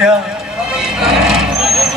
विद्या,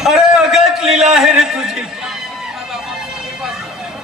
अरे अगत लीला आहे रे तुझी.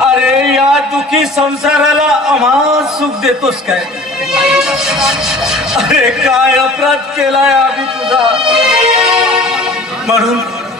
अरे या दुखी संसाराला अमाप सुख देतोस काय? अरे काय अपराध केलाय आम्ही तुझा,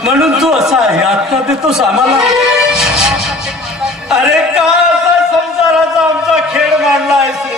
म्हणून तू असा यातना देतोस आम्हाला. अरे काय असा संसाराचा आमचा खेळ मांडला आहेस रे.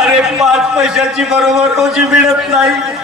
अरे 5 पैशाची बरोबर रोजी मिळत नाही,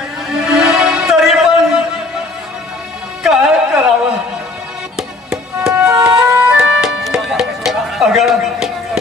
तरी पण काय करावं. अगं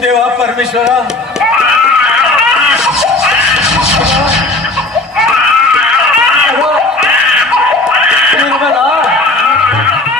देवा परमेश्वरा,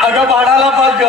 अगं बाळाला बघ,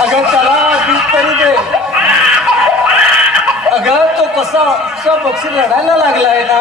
अगं त्याला दूध तरी दे. अगं तो कसा पक्षी रडायला लागलाय ना.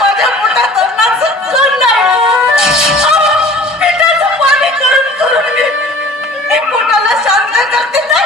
माझ्या पोटात मी पोटाला शांत करते तर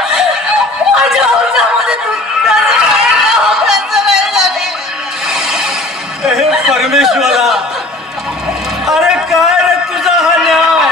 माझ्या औषधामध्ये परमेश्वरा, अरे काय रे तुझा हा न्याय.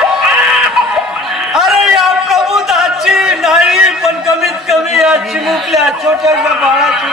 अरे या प्रभुताची नाही, पण कमीत कमी या चिमुकल्या छोट्याशा बाळाची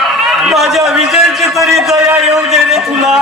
माझ्या विजयची तरी दया येऊ दे रे तुला.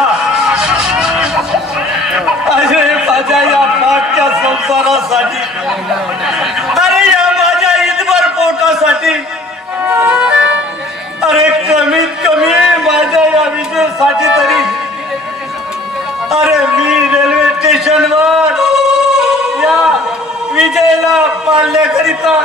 अरे माझ्या या पाठच्या संसारासाठी, अरे या माझ्या ईदभर पोटासाठी, अरे कमीत कमी माझ्या या विजयसाठी तरी. अरे मी रेल्वे स्टेशनवर या विजयला पाळण्याकरिता,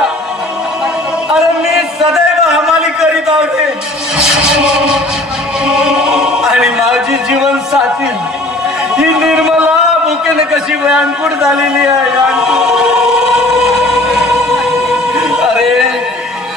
अरे मी सदैव हमाली करीत होते. आणि माझी जीवन साथी ही निर्मला भुकेने कशी वयांकुट झालेली आहे. अरे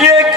एक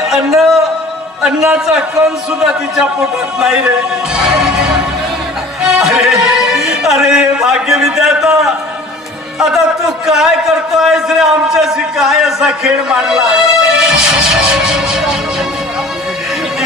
अन्नाचा कण सुद्धा तिच्या पोटात नाही रे. अरे भाग्य विद्याता, आता तू काय करतोयस रे आमच्याशी? काय असा खेळ मांडला,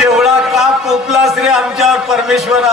एवढा का कोपलास रे आमच्यावर परमेश्वरा?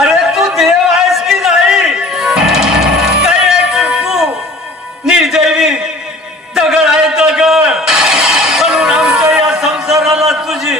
अरे तू देव आहेस की नाही? काही एक तू निर्दैवी दगड आहे, दगड. म्हणून आमच्या या संसाराला तुझी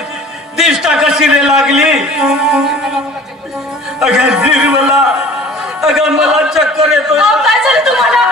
दिष्टा कशी रे लागली? अगं निर्मला, अगं मला चक्कर येतो. काय झालं तुम्हाला?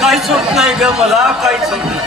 काहीच होत नाही ग, मला काहीच होत नाही.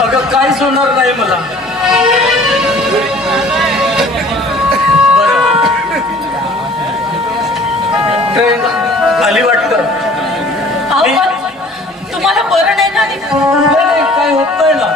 अगं काहीच होणार नाही मला. ट्रेन आली वाटतं. तुम्हाला बरं नाही ना? काय होत नाही ना.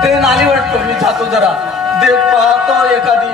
ट्रेन आली वाटतं, मी जातो जरा. देव पाहतो एखादी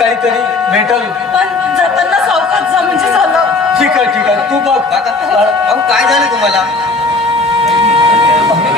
काहीतरी भेटल. पण जाताना सावकाश जा म्हणजे झालं. ठीक आहे तू बघ. काय झालं तुम्हाला?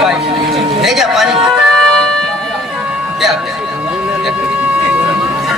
काय हे घ्या पाणी घ्या.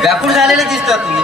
व्याकुळ झालेले दिसतात तुम्ही.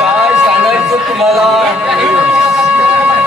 काय सांगायचं तुम्हाला?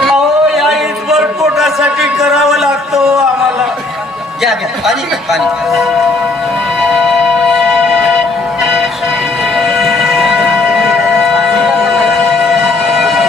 अहो या ईदभर पोटासाठी करावं लागतं आम्हाला. घ्या पाणी पाणी.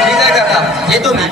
ठीक आहे काका, येतो मी.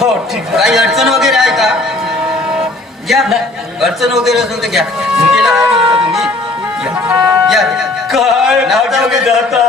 हो ठीक. काही अडचण वगैरे आहे का? घ्या, अडचण वगैरे असेल तर घ्या. मुलीला आहे का तुम्ही? घ्या. काय विधाता,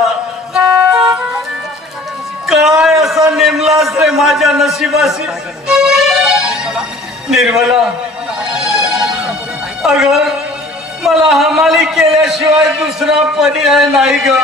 काय असा नेमलास रे माझ्या नशिबाशी? निर्मला, अगं मला हमाली केल्याशिवाय दुसरा पर्याय नाही ग.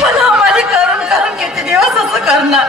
पण हमाली करून किती दिवस असं करणार?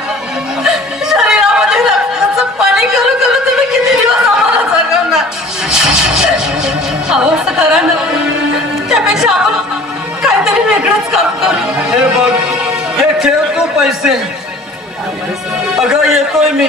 शरीरामध्ये रक्ताचं पाणी करून तुम्ही किती दिवस आम्हाला जगवणार? असं करा ना, त्यापेक्षा आपण काहीतरी वेगळंच काम करू. हे बघ, हे ठेव तू पैसे. अगं येतोय मी.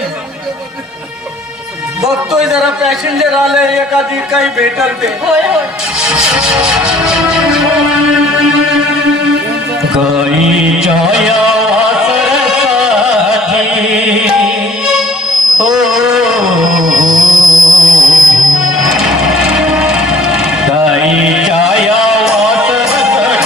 बघतोय जरा पॅसेंजर आले एखादी काही भेटल ते. होय होय. गाईच्या या वासरासाठी हो गाईच्या या वासरासाठी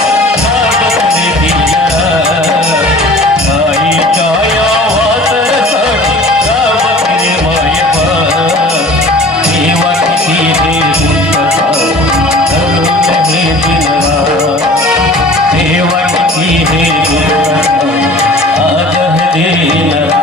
गाईच्या या वासरासाठी गावप्रेमय देवाची हे दुःख हे दिनरा देवाची हे आज दिनरा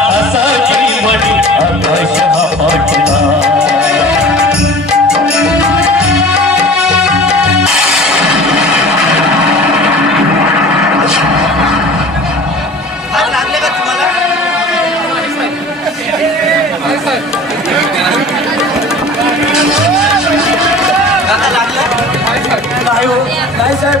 नाही साहेब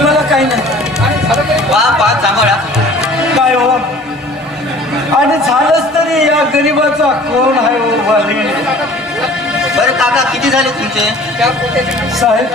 मला काही नाही. काय हो आणि झालंच तरी या गरीबाचा कोण आहे हो वाली. बरं काका किती झाले तुमचे? साहेब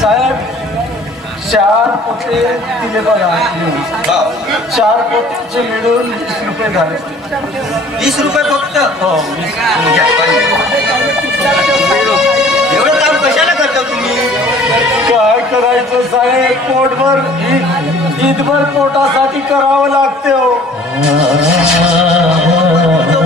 साहेब 4 पोते दिले बघा. 4 पोत्याचे मिळून 20 रुपये झाले. 20 रुपये फक्त? हो. एवढं काम कशाला करता तुम्ही? काय करायचं साहेब पोटभर ईदभर पोटासाठी करावं लागते हो.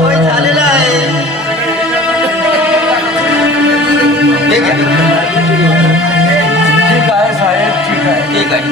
वय झालेलं आहे. ठीक आहे साहेब ठीक आहे. ठीक आहे.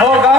हो का?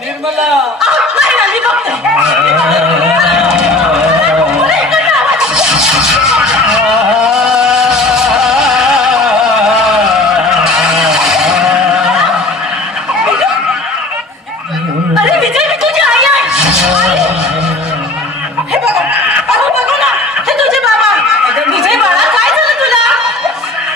निर्मला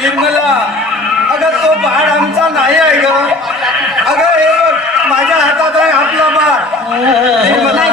निर्मला अगं तो बाळ आमचा नाही आहे ग. अगं हे बघ माझ्या हातात आहे आपला बाळ. निर्मला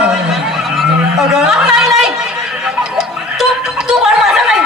अगं नाही तू पण माझा नाही.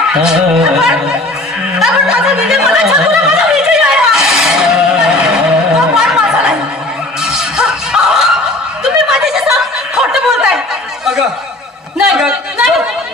आपण माझा विजय मला छकुला माझा विजय आहे. तो पण माझा नाही. तुम्ही माझ्याशी खोटं बोलताय. अगं नाही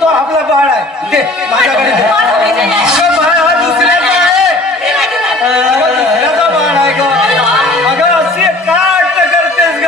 तो आपला बाळ आहे. दे माझ्याकडे दे. माझा विजय आहे. अगं बाळ हा दुसऱ्याचा आहे. दुसऱ्याचा बाळ आहे ग. अगं अशी का अट्ट करतेस ग?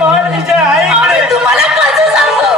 बाळ तिच्या आईकडे. तुम्हाला कसं सांगू?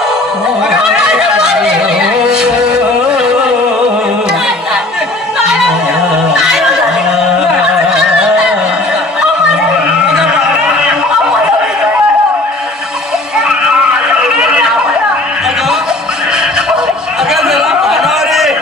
अगं जरा भानावर ये.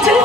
विजय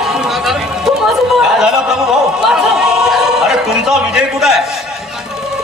तू माझं काय झालं प्रभू भाऊ? माझं अरे तुमचा विजय कुठं आहे?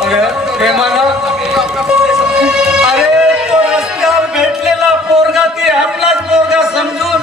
अरे प्रेमानं अरे तो रस्त्यावर भेटलेला पोरगा ती आपलाच पोरगा समजून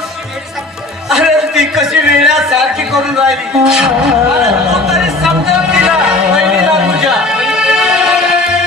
अरे ती कशी वेड्यासारखी करून राहिली. अरे तू तरी समजून दिला बहिणीला तुझ्या.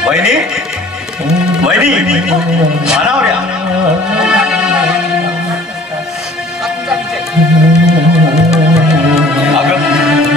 बहिणी बहिणी मानावऱ्या अगं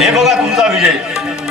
हे बघा तुमचा विजय.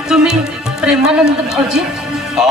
तुम्ही प्रेमानंद भाऊजी हा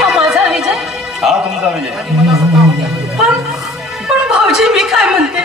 हा माझा विजय. हा तुमचा विजय. पण पण भाऊजी मी काय म्हणते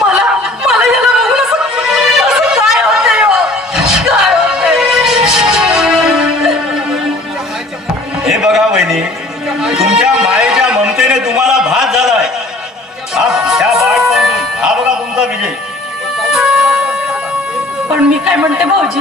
मला मला याला बघून असं काय होतंय हो? काय होतंय? हे बघा बहिणी तुमच्या मायेच्या ममतेने तुम्हाला भात झालाय. हा त्या बाळ समजून हा बघा तुमचा विजय. पण मी काय म्हणते भाऊजी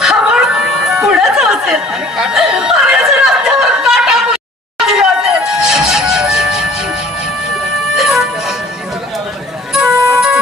हा बाळ पुण्याचा असेल आणि असं रस्त्यावर का टाकून दिलं असेल?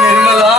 निर्मला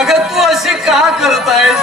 अगं तू अशी का करतायस?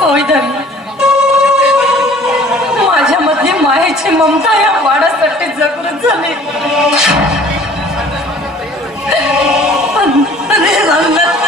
होय धनी माझ्यामध्ये मायेची ममता या वाडासाठी जागृत झाली. पण हे रंगात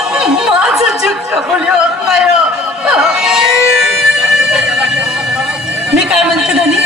माझं जीव कबुली होत नाही हो. मी काय म्हणते धनी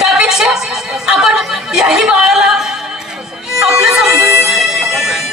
त्यापेक्षा आपण याही बाळाला आपलं समजून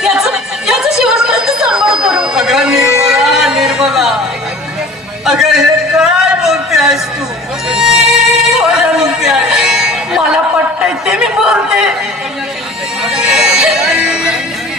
याचं शेवटपर्यंत सांभाळ करू. अगं निर्मला निर्मला अगं हे काय बोलते आहेस तू? बोलते आहेस? मला पटतंय ते मी बोलते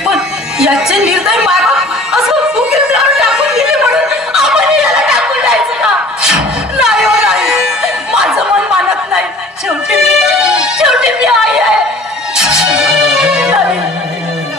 पण याचे निर्णय मागा असं उकिरड्यावर टाकून दिले म्हणून आपण याला टाकून द्यायचं का? नाही हो नाही माझं मन मानत नाही. शेवटी मी आई आहे.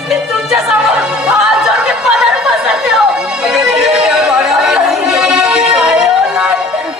मी तुमच्या समोर हात जोडून पदर बसते हो.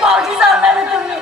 भाऊजी सांगा ना तुम्ही.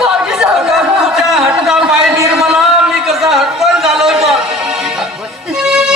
भाऊजी सांगा. तुझ्या हटका पाय निर्मला मी कसा हटकन झालोय बघ.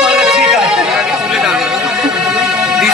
बरं ठीक आहे.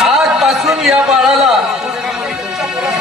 आजपासून या बाळाला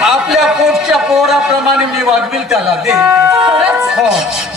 आपल्या पोटच्या पोराप्रमाणे मी वागविल त्याला दे. खरंच हो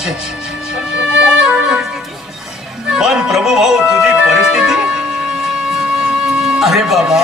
दे. पण प्रभू भाऊ तुझी परिस्थिती. अरे बाबा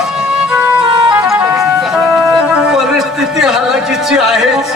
परिस्थिती हालाकीची आहेच.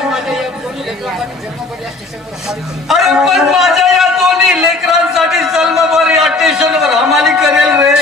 अरे पण माझ्या या दोन्ही लेकरांसाठी जन्मभर या स्टेशनवर हमाली करेल रे.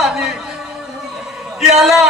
आणि याला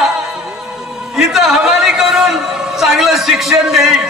इथं हमाली करून चांगलं शिक्षण देईल.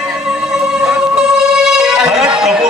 प्रभू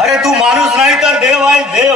अरे तू माणूस नाही तर देव आहे देव.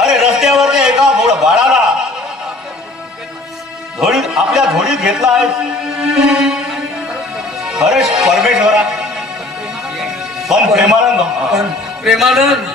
अरे रस्त्यावरच्या एका बाळाला आपल्या धोडीत घेतला आहे. खरेच परमेश्वरा पण प्रेमानंद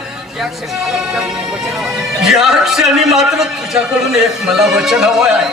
या क्षणी मात्र तुझ्याकडून एक मला वचन हवं आहे.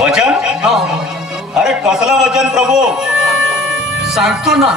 वचन? हा. अरे कसलं वचन प्रभू? सांगतो ना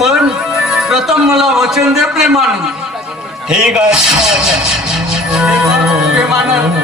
पण प्रथम मला वचन दे प्रेमानंद. ठीक आहे प्रेमानंद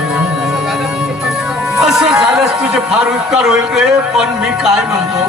असं झालंच तुझे फार उपकार होईल रे. पण मी काय म्हणतो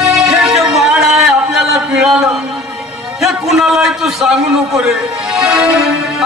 हे जे बाळ आहे आपल्याला मिळालं हे कुणालाही तू सांगू नको रे.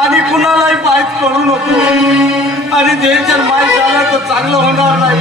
आणि कुणालाही माहीत करू नको. आणि ते जर माहीत झालं तर चांगलं होणार नाही.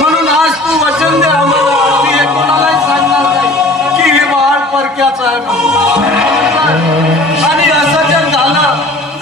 म्हणून आज तू वचन दे आम्हाला. मी हे कोणालाही सांगणार नाही की हे बाळ परक्याचं आहे म्हणून. आणि असं जर झालं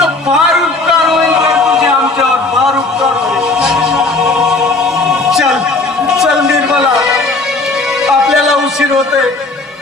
तर फार उपकार होईल रे तुझे आमच्यावर. फार उपकार होईल. चल चल निर्मला आपल्याला उशीर होते.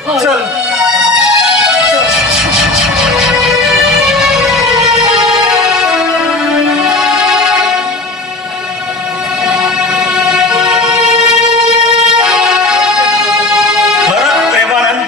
चल खरंच प्रेमानंद.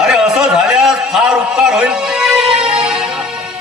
अरे असं झाल्यास फार उपकार होईल.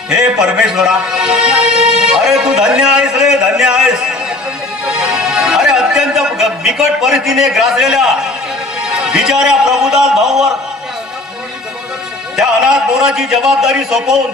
हे परमेश्वरा अरे तू धन्य आहेस रे धन्य आहेस. अरे अत्यंत बिकट परिस्थितीने ग्रासलेल्या बिचाऱ्या प्रभुदास भाऊवर त्या अनाथ पोराची जबाबदारी सोपवून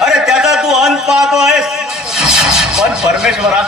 अरे त्याचा तू अंत पाहतो आहेस. पण परमेश्वरा,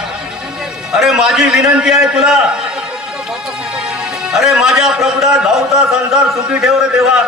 अरे माझी विनंती आहे तुला, अरे माझ्या प्रभुडा धावता संसार सुखी ठेव रे देवा.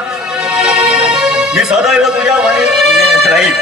मी सदैव तुझ्या वनी राहील.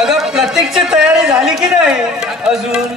अगं प्रतीकची तयारी झाली की नाही अजून?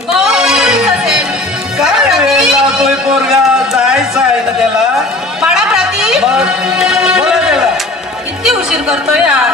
काय वेळ लावतोय पोरगा, जायचं आहे ना त्याला. पाडा प्रतीक, बोला त्याला. किती उशीर करतोय यार.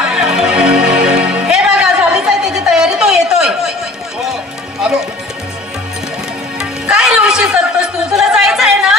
हे बघा, झालीच आहे त्याची तयारी, तो येतोय. काय रे उशीर करतोस तू? तुला जायचं आहे ना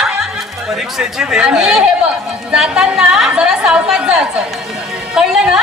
परीक्षेची वेळ आणि आहे. हे बघ, जाताना जरा सावकाश जायचं, कळलं ना?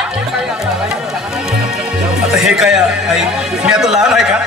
आता हे काय आई, मी आता लहान आहे का?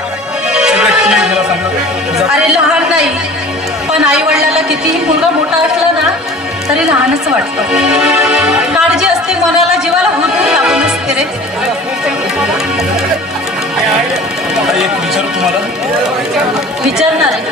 सगळं तुम्ही मला सांगा. अरे लहान नाही, पण आई वडिलाला कितीही मुलगा मोठा असला ना तरी लहानच वाटतं. काळजी असते मनाला, जीवाला भरपूर लागून असते रे. एक विचारू तुम्हाला. विचारणार आहे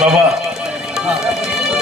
बाबा,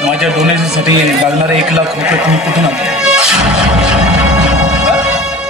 माझ्या डोनेशनसाठी लागणारे 1 लाख रुपये तुम्ही कुठून आणले?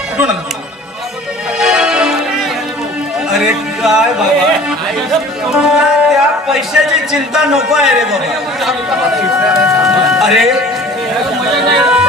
कुठून आणले? अरे काय बाबा, त्या पैशाची चिंता नको आहे रे बाबा. अरे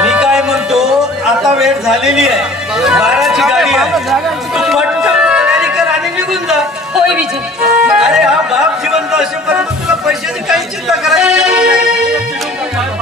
मी काय म्हणतो, आता वेळ झालेली आहे, 12ची गाडी आहे. तू पटकन तयारी कर आणि निघून जा. होय विजय. अरे हा बाप जिवंत असेपर्यंत तुला पैशाची काही चिंता करायची नाही.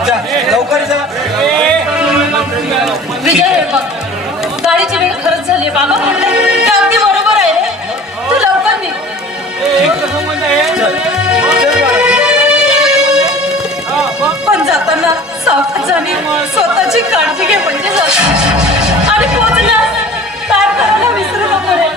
जा लवकर जा. विजय, हे बघ, गाडीची वेळ खरंच झाली. बाबा म्हणले ते अगदी बरोबर आहे रे. तू लवकर निघ. चल, चल बाळा. पण जाताना सावकाश आणि स्वतःची काळजी घे म्हणजे जात. आणि पोहोचल्यास तार करायला विसरू नको रे.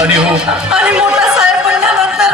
आणि हो, आणि मोठा साहेब बनल्यानंतर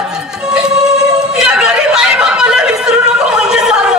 या गरीब आई बापाला विसरू नको म्हणजे झालं.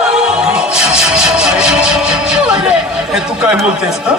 हे तू काय बोलतेस ना?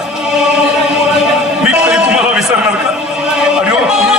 मी तरी तुम्हाला विसरणार का? आणि हो, तुम्ही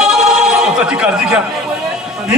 स्वतःची काळजी घ्या.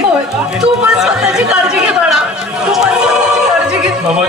होय, तू पण स्वतःची काळजी घे बाळा. तू पण स्वतःची काळजी घे. बाबा,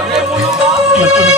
येतो मी.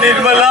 निर्मला,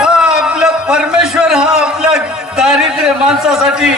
हा आपला परमेश्वर हा आपल्या दारिद्र्य माणसासाठी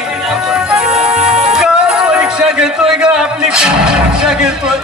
का परीक्षा घेतोय का? आपली परीक्षा घेतोय.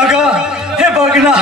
अगं हे बघ ना,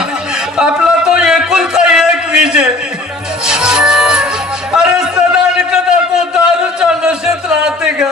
आपला तो एकुलता एक विजय. अरे सदा कदा तो दारूच्या नशेत राहते ग.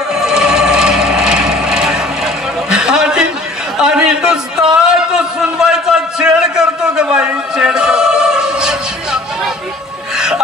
आणि नुसता तो सुनबाईचा छेड करतो ग बाई, छेड करतो.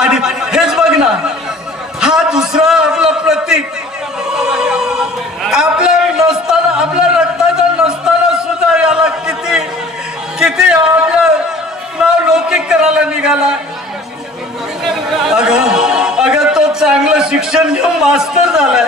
आणि हेच बघ ना, हा दुसरा आपला प्रतीक आपला निघाला. अगं तो चांगलं शिक्षण घेऊन मास्टर झालाय.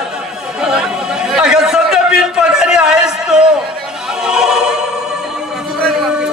अगं सध्या बिनपगारी आहेस तो.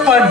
पण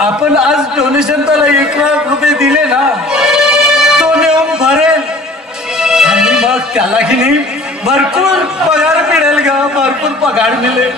आपण आज डोनेशन त्याला 1 लाख रुपये दिले ना, तो नेऊन भरेल आणि मग त्याला की नाही भरपूर पगार मिळेल ग, भरपूर पगार मिळेल.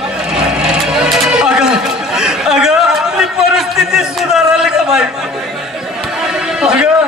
अगं आपली परिस्थिती सुधारेल का बाई. अगं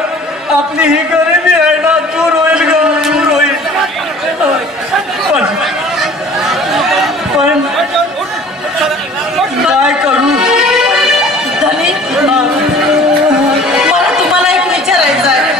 आपली ही गरिबी आहे ना, दूर होईल ग, दूर होईल. पण काय करू. धनी, मला तुम्हाला एक विचारायचं आहे.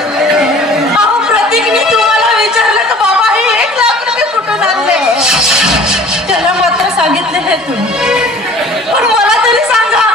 अहो प्रतीकने तुम्हाला विचारलं तर बाबा हे 1 लाख रुपये कुठून आणले. त्याला मात्र सांगितले हे तुम्ही. पण मला तरी सांगा,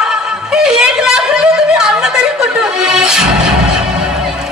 हे 1 लाख रुपये तुम्ही आणलं तरी कुठून,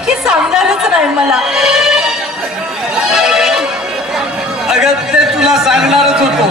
की सांगणारच नाही मला. अगं ते तुला सांगणारच होतो.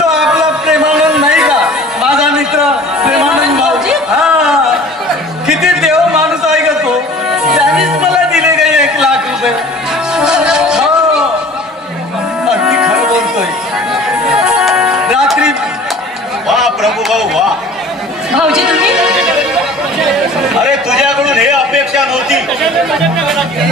तो आपला प्रेमानंद नाही का, माझा मित्र प्रेमानंद भाऊ. हा, किती देव माणूस आहे का तो. त्यानेच मला दिले का 1 लाख रुपये. हो, अगदी खरं बोलतोय. रात्री वा प्रभू भाऊ वा. भाऊजी तुम्ही अरे तुझ्याकडून हे अपेक्षा नव्हती.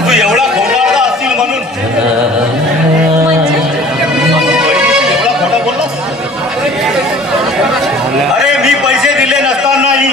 तू एवढा खोटारडा असशील म्हणून. म्हणजे एवढा खोटा बोललास. अरे मी पैसे दिले नसतानाही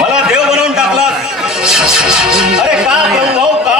मला देव बनवून टाकलास. अरे का प्रभू भाऊ का.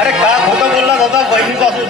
अरे का खोटं बोललास आता बहिणीपासून.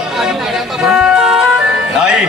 नाही,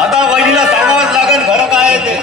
आता बहिणीला सांगावंच लागेल खरं काय आहे ते.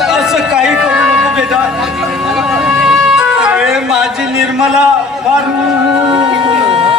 असं काही करू नको बेटा. अरे माझी निर्मला फार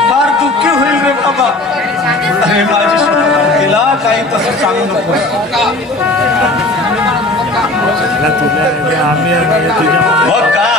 फार दुःखी होईल रे बाबा. अरे माझी तिला काही तसं सांगू नको. मग का.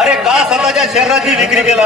अरे का स्वतःच्या शरीराची विक्री केला.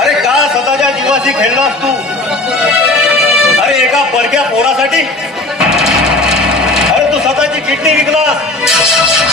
अरे का स्वतःच्या जीवाशी खेळलास तू. अरे एका परक्या पोरासाठी. अरे तू स्वतःची किडनी विकलास.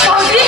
भाऊजी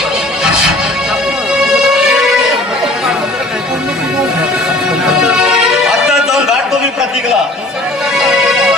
आता जाऊन गाठतो मी प्रतीकला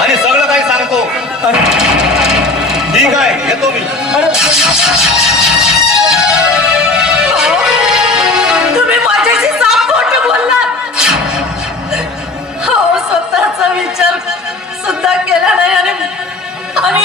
आणि सगळं काही सांगतो. ठीक आहे, येतो मी. तुम्ही माझ्याशी साफ खोटं बोललात. हो, स्वतःचा विचार सुद्धा केला नाही आणि आणि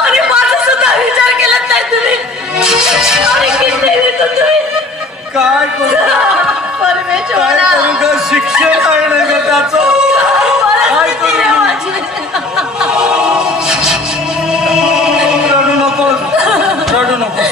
आणि माझा सुद्धा विचार केला नाही तुम्ही. आणि किती विकून तुम्ही काय करू. काय परमेश्वरा करू ग. शिक्षण आहे ना ग त्याचं. काय करू. रडू नको, रडू नको.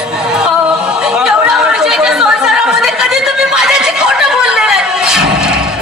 एवढ्या वर्षाच्या संसारामध्ये कधी तुम्ही माझ्याशी खोटं बोलले नाही.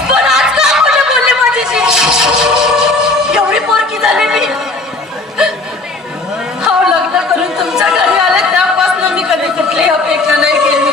पण आज का खोटं बोलले माझ्याशी. एवढी पोरकी झाली मी. हा, लग्न करून तुमच्या घरी आले त्यापासून मी कधी कुठलीही अपेक्षा नाही केली.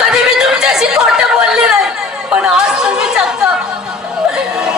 कधी मी तुमच्याशी खोटं बोलले नाही. पण आज तुम्ही चक्क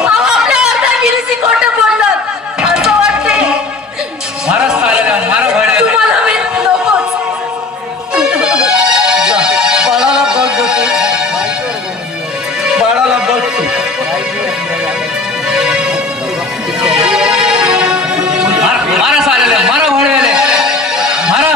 आपल्या अर्धागिरीशी खोटं बोललात असं वाटते. तुम्हाला मी नकोच. बाळाला बघ ग तू. बाळाला बघ तू. मारा सालेला, मारा भडवेले, मारा.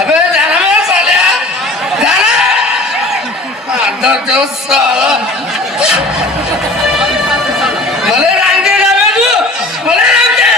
अबे जाना बे साल्या, जाना. आता जो साला मला रांगते का बे तू. मला रांगते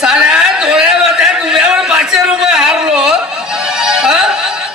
साल्या. डोळ्यामध्ये तुझ्यावर 500 रुपये हारलो.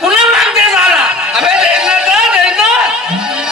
पुन्हा मागते साला. अबे देना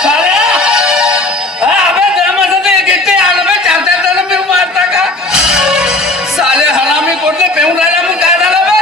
साल्या. अबे जन्माचं ते किती आलं बे. 4-4 जण पिऊन मारता का साले. हरामी कोणते पिऊन राहिला मग काय झालं बे.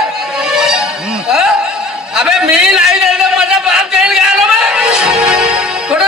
अबे मी नाही द्यायचं माझा बाप देईल का आलं बे. कुठं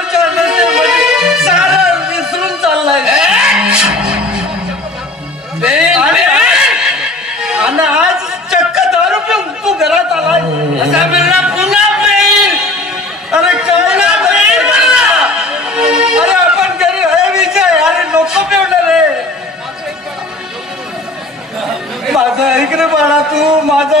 तू माझा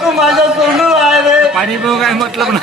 तू माझा सोनू आहे रे. पाणी पिऊ काय मतलब ना.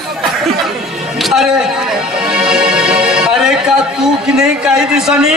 अरे का तू की नाही काही दिवसांनी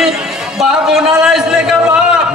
बाप होणार आहेस रे का बाप.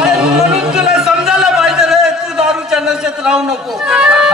अरे म्हणून तुला समजायला पाहिजे रे, तू दारूच्या नशेत राहू नको.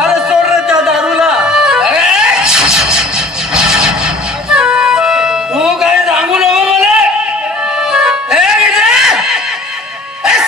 अरे सोड रे त्या दारूला. तू काही सांगू नको मला.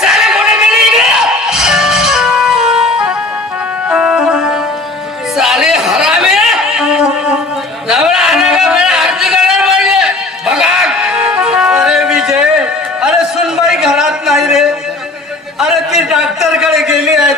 साले कोणी गेली इकडे. साले हरामे नवरा आला का मला आरती करायला पाहिजे. बघा. अरे विजय, अरे सुनबाई घरात नाही रे. अरे ती डॉक्टर कडे गेली आहे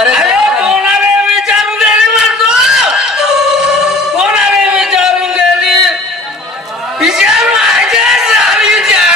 अरे कोणाला विचारून गेली म्हणतो. कोणाला विचारून गेली. विचार माझ्या सालीच्या.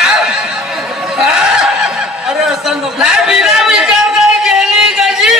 अरे असं नको. नाही बिना विचारता गेली कशी.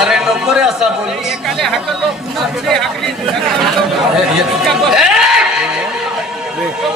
अरे नको रे असा बोलू.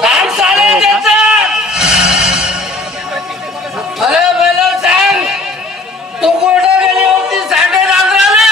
काम चालेल त्याचं. अरे पहिला सांग तू कुठे गेली होती साडे रात्राला.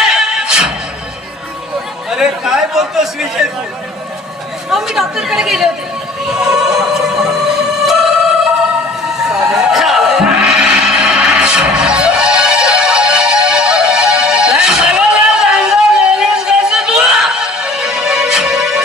अरे काय बोलतोस विजय तू. मी डॉक्टरकडे गेले होते.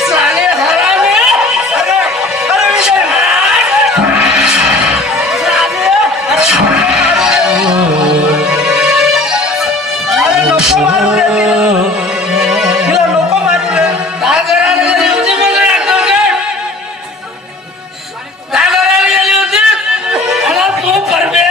साले हरामे. अरे विजय अरे नको मारू रे तिला नको मारू रे. काय करायला गेली होती मग डॉक्टरकडे. काय करायला गेली होती. मला तू परबे.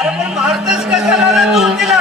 अरे पण मारतेस कशाला रे तू तिला.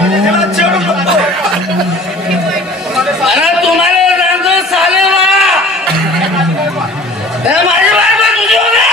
तिला चिडू नको. अरे तुम्हाला सांगतो साले माझी बायको तुझी होते.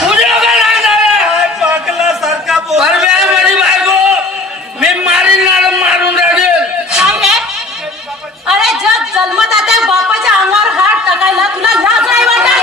तुझी होते नाही झालं. काय पाकला सारखा बोल. परबे माझी बायको मी मारीन ना मारून राहील. अरे जग जन्मत आता बापाच्या अंगावर हात टाकायला तुला लाज नाही वाटत.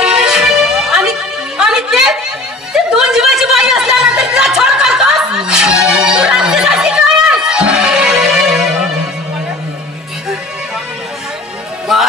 आणि ते दोन जीवाची बाई असल्यानंतर तिला छळ करतोस. तू राक्षसाची काय आहेस? मा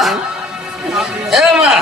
ए मा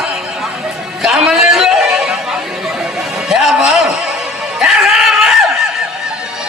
काय म्हणले तू. ह्या बाप ह्या झाला बाप.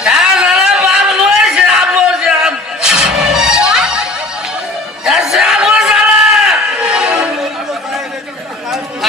ह्या झाला बाप नव्हे श्रापो श्राप. ह्या श्रापो झाला.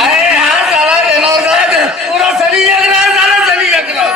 अरे हा झाला घेणार झाला पुरा सनी जगणार झाला. सनी जगणार.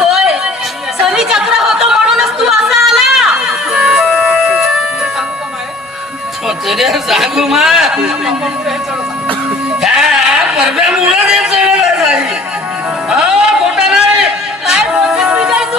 होय, सनी चक्र होतो म्हणूनच तू असा आला. तुझे सांगू मा ह्या परब्या मुलं देत सगळं झाली. खोटा नाही. काय बोलतोस विजय तू?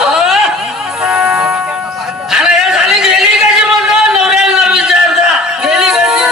आणि हे झाली गेली कशी म्हणतो नवऱ्याला विचारता. गेली कशी.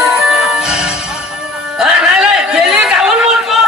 नाही गेली काहून म्हणतो.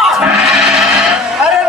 अरे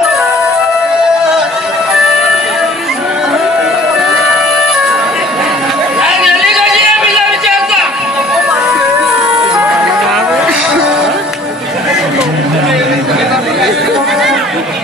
काय गेली कशी आहे मला विचारता.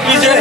विजय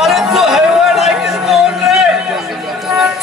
अरे तू हैवान आहे की कोण रे.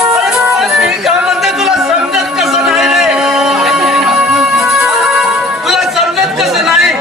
अरे मी काय म्हणते तुला समजत कसं नाही रे. तुला समजत कसं नाही.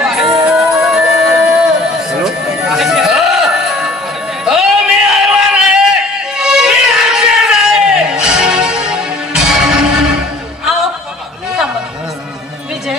मी हैवान आहे. मी राक्षस आहे. आओ, थांबा. विजय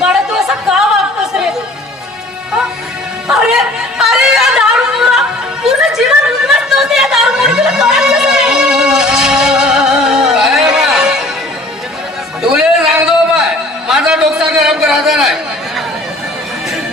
बाळा तू असा का वागतोस रे. अरे अरे या दारूमुळं पूर्ण जीवन उद्ध्वस्त होते. या दारूमुळे तुला कळत नाही. तुले सांगतो बाय माझा डोकसा गरम करायचा नाही.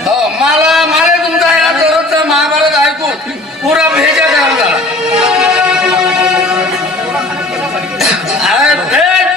हो मला तुमचा या दररोजचा महाभारत ऐकून पुरा भेजा गरम झाला.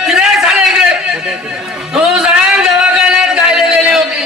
किती झाले इकडे. तू सांग दवाखान्यात काय गेली होती.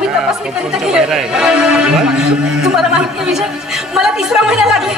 मी तपासणी करीत गेले. तुम्हाला माहिती आहे विजय मला 3रा महिना लागले.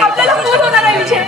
आपल्याला मूल होणार आहे विजय.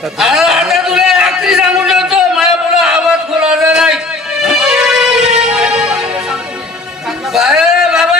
आता तुला रात्री सांगून ठेवतो माझ्या पुढे आवाज खोलायचा नाही. बाबा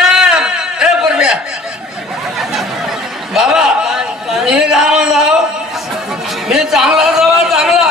ए परम्या बाबा मी काय म्हणतो मी चांगला जवळ चांगला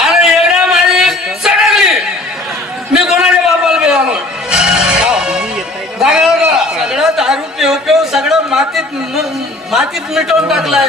आणि एवढ्या माझी सडकली मी कोणाच्या बापाला बेगालो सगळं दारू पिऊ पिऊ सगळं मातीत मिटवून टाकलाय.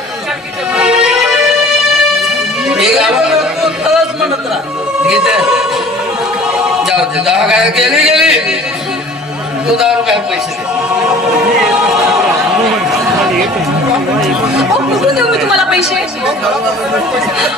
तूच म्हणत राहा गीते जाऊ दे दहा काय गेली तू दारू काय पैसे दे. कुठून देऊ मी तुम्हाला पैसे?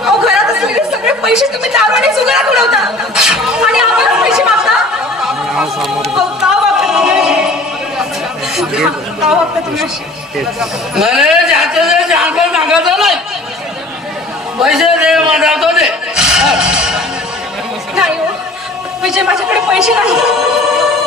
अहो घरात असलेले सगळे पैसे तुम्ही दारू आणि जुगारात उडवता आणि आम्हाला पैसे मागता. का वागता तुम्ही अशी? मला ज्याचं जे जाणकार सांगायचं नाही पैसे दे म्हणतो दे. नाही हो विजय माझ्याकडे पैसे नाही.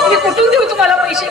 मी कुठून देऊ तुम्हाला पैसे?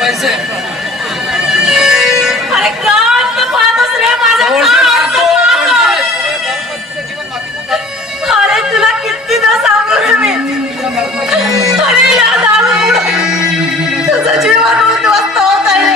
पैसे अरे काय पाहतोस रे माझा? अरे तुला कितीदा सांगू मी अरे या दारू तुझं जीवन उद्ध्वस्त होत आहे.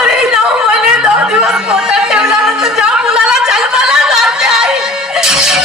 अरे 9 महिने 9 दिवस पोटात ठेवल्यानंतर ज्या मुलाला जन्माला घालते आई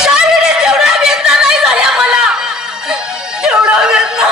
त्यावेळी तेवढा वेदना नाही झाल्या मला. तेवढा वेदना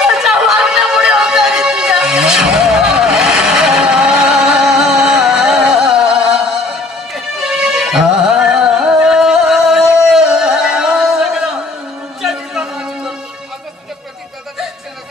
माझ्या वागण्यामुळे होत आहे तुझ्या.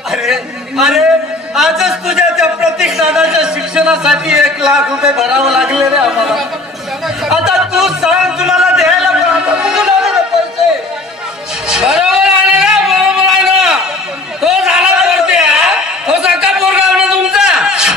अरे आजच तुझ्या त्या प्रतीक दादाच्या शिक्षणासाठी 1 लाख रुपये भरावं लागले रे आम्हाला. आता तू सांग तुम्हाला द्यायला कुठून आले रे पैसे? बरोबर आहे ना बरोबर आहे ना. तो झाला करते तो सका पोरगा ना तुमचा.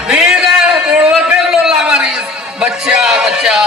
मी काय रोडवर फेकलो लामारी बच्चा काय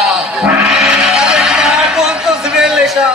बोलतोस रे लेका?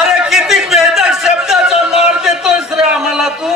अरे किती बेदक शब्दाचा मार देतोस रे आम्हाला तू.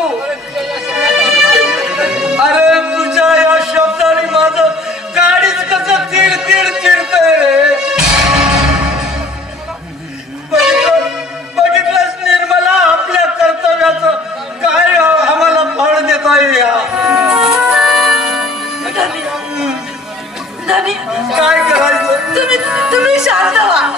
अरे तुझ्या या शब्दाने माझं गाडीच कसं चिडतंय रे.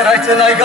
करायचं नाही ग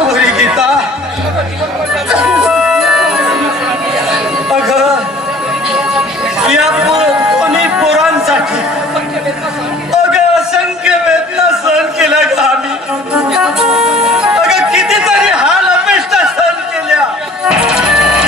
पोरी गीता. अग या दोन्ही पोरांसाठी अग असंख्य वेदना सहन केल्या ग आम्ही. अग कितीतरी हाल अपेष्टा सहन केल्या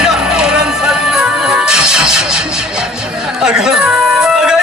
या पोरांसाठी. अग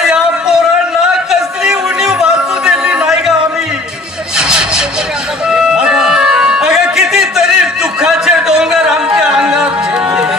या पोरांना कसली उणीव वाचू दिली नाही ग आम्ही. अग कितीतरी दुःखाचे डोंगर आमच्या अंगात झेलले.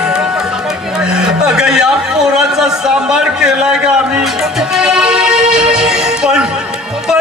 अग या पोराचा सांभाळ केलाय ग आम्ही. पण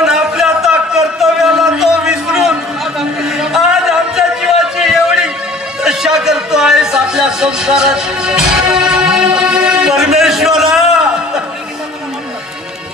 आपल्या आता कर्तव्याला तो विसरून आज आमच्या जीवाची एवढी रक्षा करतो आहेस आपल्या संसारात. परमेश्वरा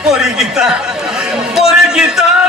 पोरी गीता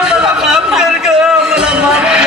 मला माफ कर ग. मला माफ कर.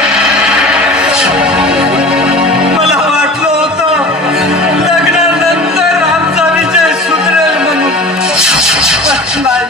मला वाटलं होतं लग्नानंतर आमचा विजय सुधरेल म्हणून. बघ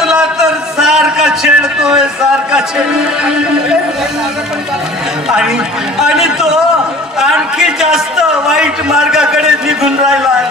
तुला तर सारखा छेडतोय सारखा छेड. आणि तो आणखी जास्त वाईट मार्गाकडे निघून राहिलाय.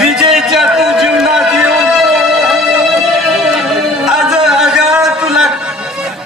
विजयच्या तू जीवनात येऊन आज अगं तुला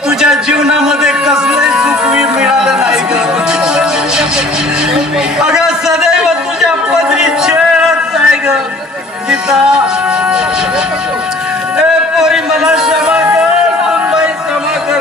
तुझ्या जीवनामध्ये कसलंही सुख मिळालं नाही ग. अगं सदैव तुझ्या पदरी छेडच आहे ग गीता. ए पोरी मला क्षमा कर. मुंबई क्षमा कर.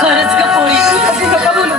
खरंच ग पोरी असं नका बोलू.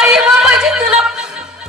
आई बाबाची तुला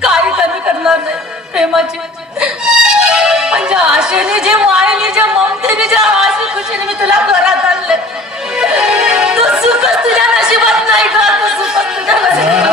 काही कमी करणार नाही प्रेमाची. म्हणजे आशेने जे मायेने जे ममतेने जे हसी खुशीने मी तुला घरात आणले तू सुखच तुझ्या नशिबात नाही ग. तू सुखच तुझ्या नशिबात.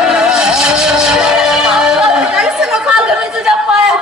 मी तुझ्या पायात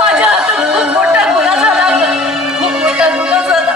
माझ्या हातून खूप मोठा गुन्हा झाला. खूप मोठा गुन्हा झाला.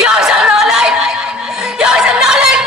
या अशा नालायक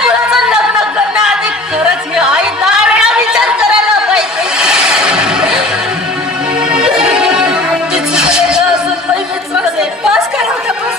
मुलाचं लग्न करण्याआधी खरंच ही आई दहा वेळा विचार करायला पाहिजे. ती चुकले ग असून पहिले चुकले. पास करा होता पास.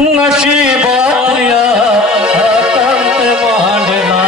नशीबात या कंत मांडना.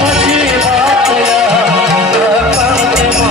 नशीबात या कंत मांडना.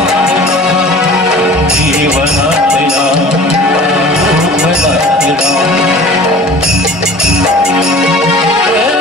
जीवनात या रूपनात या.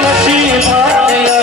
नशीबात या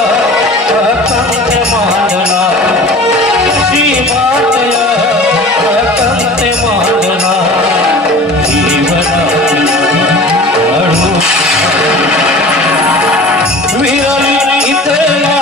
कंत मांडना. नशीबात या कंत मांडना. जीवनात विरली इथला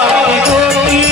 गोटी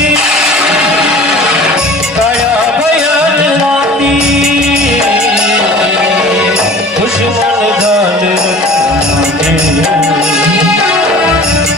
काया भयल राती. दुश्मन घाल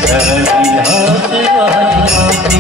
सरली हात राती.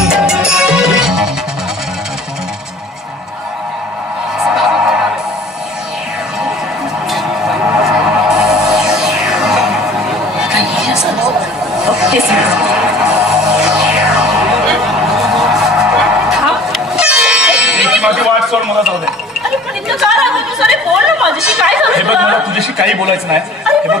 माझी वाट सोड मला जाऊ दे. अरे पण इतकं का रागवतोस? अरे बोल ना माझ्याशी काय झालं हे बघ तुला? मला तुझ्याशी काही बोलायचं नाही. हे बघ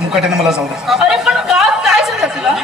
मुकाट्याने मला जाऊ दे. अरे पण का काय झालं तुला?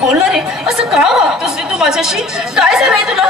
बोल ना रे. असं का वागतोस रे तू माझ्याशी? काय झालंय तुला?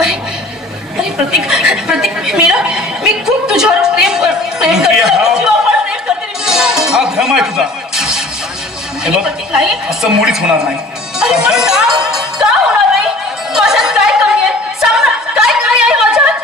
अरे प्रतीक मी खूप तुझ्यावर प्रेम करते. प्रेम करते. हा भ्रम आहे तुझा. हे बघ असं मुळीच होणार नाही. अरे पण का होणार नाही? माझ्यात काय कमी आहे? सांग ना काय कमी आहे माझ्यात?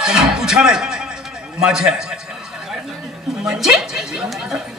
तुझ्या नाही माझ्या.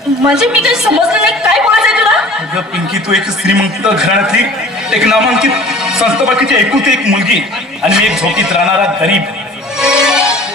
म्हणजे मी काही समजलं नाही. काय बोलायचंय तुला? अगं पिंकी तू एक श्रीमंत घराण्यातली एक नामांकित संस्थापकीची एकुलती एक मुलगी आणि मी एक झोपीत राहणारा गरीब.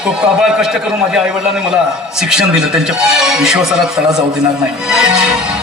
खूप काबाळ कष्ट करून माझ्या आई वडिलांनी मला शिक्षण दिलं. त्यांच्या विश्वासाला तडा जाऊ देणार नाही.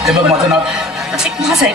हे बघ माझं नाव माझं ऐक.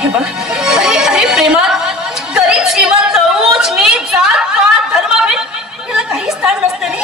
हे बघ अरे प्रेमात गरीब श्रीमंत उच्च नीच जात पात धर्मभेद याला काही स्थान नसतं रे.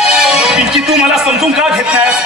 पिंकी तू मला समजून घेत नाहीस?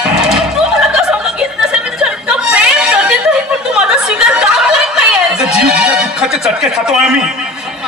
तू मला का समजून घेत नसेल? मी तुझ्यावर इतकं प्रेम करते तरी पण तू माझा स्वीकार का करत नाहीयेस? माझा जीव तुझ्या दुःखाचे चटके खातो आहे मी,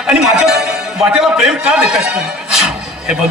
आणि माझ्या वाट्याला प्रेम का देतास तू? हे बघ,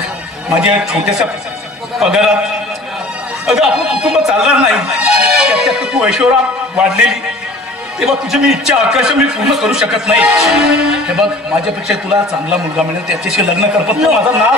माझ्या छोट्याशा पगारात अगं आपलं कुटुंब चालणार नाही. त्यात तू ऐश्वर्या वाढलेली, तेव्हा तुझी मी इच्छा आकांक्षा मी पूर्ण करू शकत नाही. हे बघ, माझ्यापेक्षा तुला चांगला मुलगा मिळेल, त्याच्याशी लग्न कर. पण माझा नाव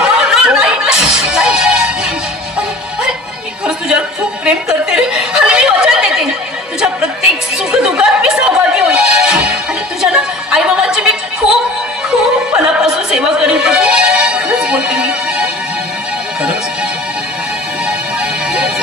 मी खरंच तुझ्यावर खूप प्रेम करते रे, आणि मी वचन देते तुझ्या प्रत्येक सुख दुःखात मी सहभागी होईल, आणि तुझ्या ना आई बाबांची मी खूप खूप मनापासून सेवा करेन. खरंच बोलते मी. खरंच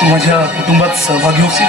तू माझ्या कुटुंबात सहभागी होशील?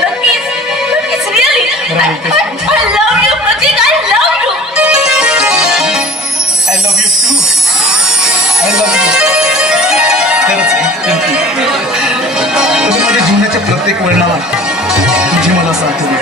नक्कीच नक्कीच, really. I love you, Prateek. I love you. I love you too. I love you. खरंच माझ्या जीवनाच्या प्रत्येक वळणावर तुझी मला साथ होती,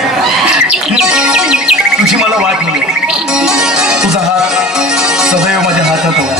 तुझी मला वाट मिळेल. तुझा हात सदैव माझ्या हातात हवा.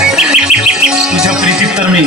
तुझ्या प्रीतीत तर मी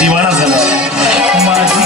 दिवाणा झाला. माझी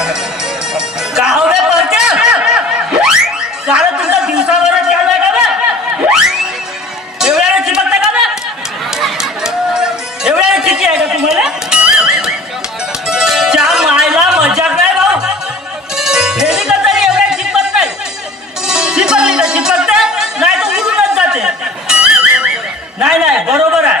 बरोबर आहे.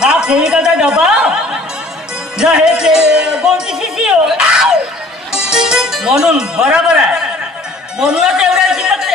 हा फेविकाचा डबा ना, हे ते कोणती शिशी हो, म्हणून बरोबर आहे. म्हणूनच एवढ्या चिपकते.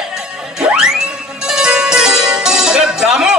अरे दामो,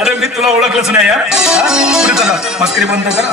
अरे मी तुला ओळखलंच नाही यार. कुठे चालला? मस्करी बंद कर.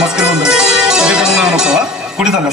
मस्करी बंद कर नको. हा कुठे चालला?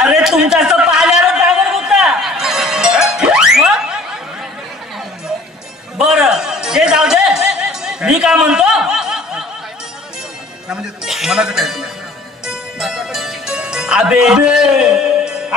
अरे तुमचा असं पाल्यावर जागर होता. बर ते जाऊ दे, मी काय म्हणतो, म्हणजे मला काय अबे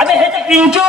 अबे हे तर पिंचू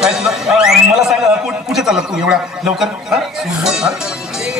काय तुला मला सांग, कुठे चालला तू एवढा लवकर?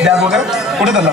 बॅग वगैरे कुठे चालला?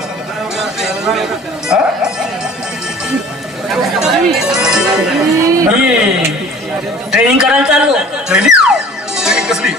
ट्रेनिंग करायला चाललो. ट्रेनिंग कसली?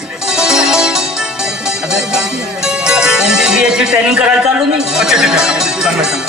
MBBS ची ट्रेनिंग करायला चाललो मी. अच्छा अच्छा, चांगलं चांगलं.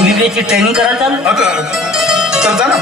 MBBS ची ट्रेनिंग करायला चाललो. तर जा ना.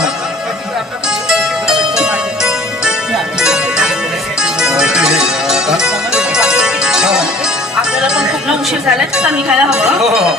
आपल्याला पण खूप ना उशीर झाला, तर निघायला हवं. हो हो,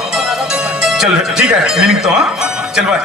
चल ठीक आहे, मी निघतो. हा चल, बाय.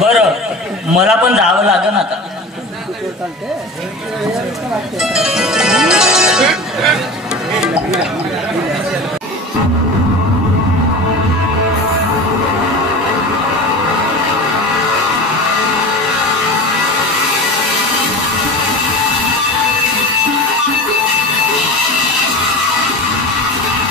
बरं, मला पण जावं लागेल आता.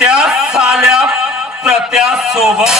त्या साल्या प्रत्यासोबत.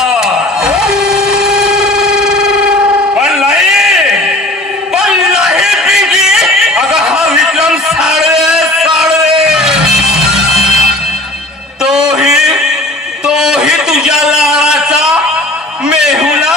पण नाही पिंकी, अगं हा विक्रम साळे तोही तुझ्या लाळाचा मेहुणा.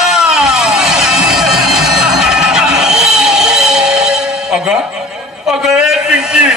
अगं बिरजी,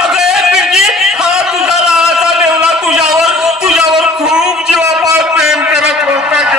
अगं ए बिरजी, हा तुझा लाडाचा देवला तुझ्यावर खूप जीवापाड प्रेम करत होता ग.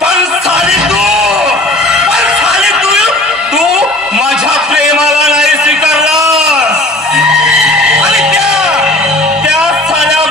पण साली तू माझ्या प्रेमाला नाही स्वीकारलास. आणि त्या साल्या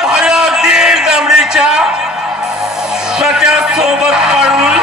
भाड्या दीड दमडीच्या प्रत्या सोबत काढून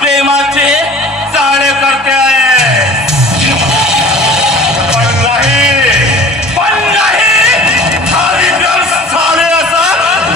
प्रेमाचे चाळे करते आहे. पण नाही हा विक्रम साले असा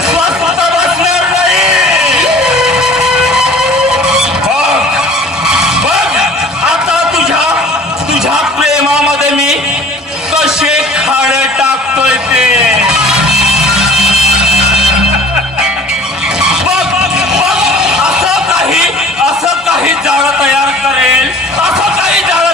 स्वस्त बसणार नाही. बघ आता तुझ्या प्रेमामध्ये मी कसे खाडे टाकतोय ते. असं काही जाळं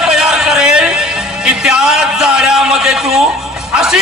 तयार करेल की त्या जाळ्यामध्ये तू अशी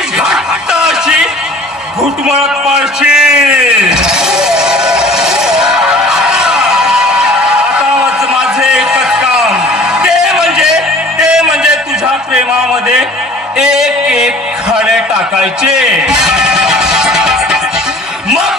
घट्ट अशी घुटमळत पडशील. आता माझे एकच काम ते म्हणजे तुझ्या प्रेमामध्ये एक खडे टाकायचे. मग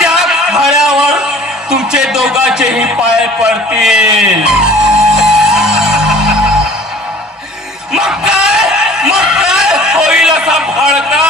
त्या खड्यावर तुमचे दोघांचेही पाय पडतील. मग काय होईल असा भडका.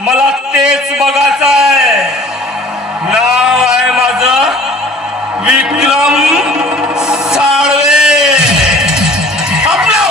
मला तेच बघायचं आहे. नाव आहे माझं विक्रम साळवे. आपला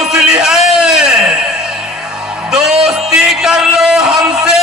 उचली है दोस्ती कर लो हमसे.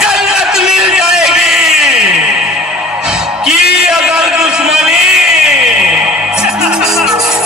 जन्नत मिल जाएगी कि अगर दुश्मनी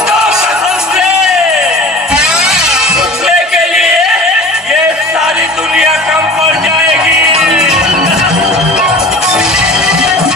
तो कसम से उठने के लिए ये सारी दुनिया कम पड़ जाएगी.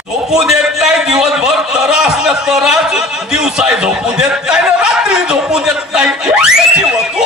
झोपू देत नाही दिवसभर तरास दिवसाय झोपू देत नाही ना रात्री झोपू देत नाही. कशी होतो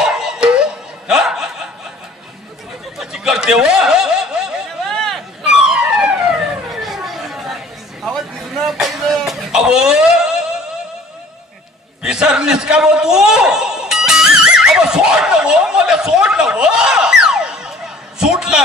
कशी करते हो. अबो विसरलीस का बो तू. अब सोड न हो मला सोड न हो. सुटला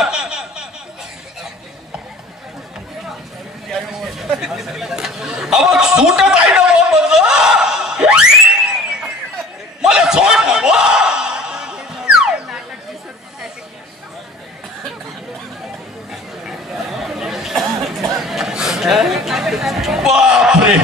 अब सुटत आहे ना हो मला सोड ना हो. बापरे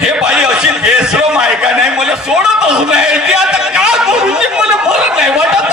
हे बाई अशी बेसरम आहे का नाही. मला सोडतच नाही. ते आता काय करू ते मला बरं नाही वाटत.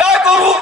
काय करू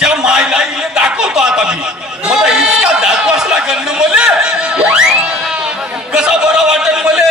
त्या मायला दाखवतो आता मी. मला इतका दाखवाच लागेल ना मला. कसा बरा वाटेल मला.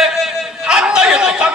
आता येतो का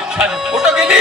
कुठं गेली.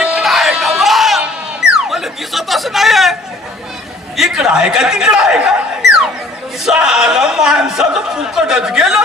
इकडं आहे का मला दिसतच नाही. इकडं आहे का तिकडं आहे का. सालं माणसाचं फुकटच गेलं.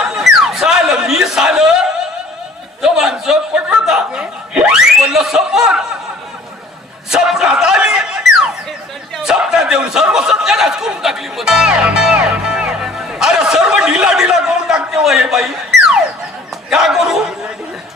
मी तो माणसं पटवता बोललं सपनात आली. सपनात येऊन सर्व सत्यानाच करून टाकली. अरे सर्व ढिला करून टाकते हो हे बाई. काय करू.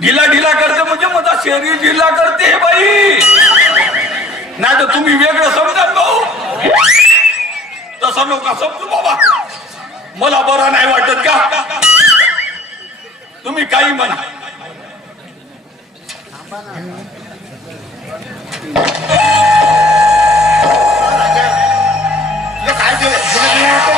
ढिला करते म्हणजे माझा शरीर ढिला करते हे बाई. नाही तर तुम्ही वेगळं समजा भाऊ. तसं नका समजू बाबा. मला बरं नाही वाटत का. तुम्ही काही म्हणा.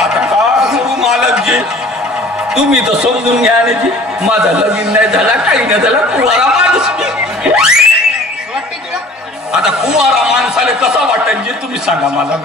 आता का करू मालकजी. तुम्ही तर समजून घ्या जी. माझा लगीन नाही झाला काही नाही झाला. कुवारा माणूस. आता कुवारा माणसाला कसा वाटेल जे तुम्ही सांगा मला.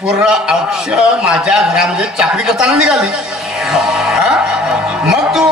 पूर्ण अक्ष माझ्या घरामध्ये चाकरी करताना निघाली. मग तू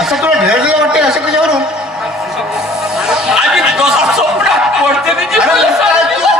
असं तुला ढेरलेलं वाटते असं कशावरून. आधी कसा स्वप्नात पडते त्याची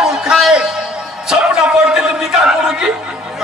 मूर्ख आहे. स्वप्न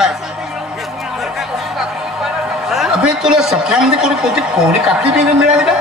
काय अबे तुला स्वप्नामध्ये कोणती कोवडी काकडी बिन मिळाली का?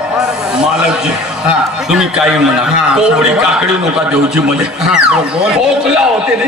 मालकजी हा तुम्ही काही म्हणा हा. कोवडी काकडी नका देऊची मले हा बोल खोकला होते ना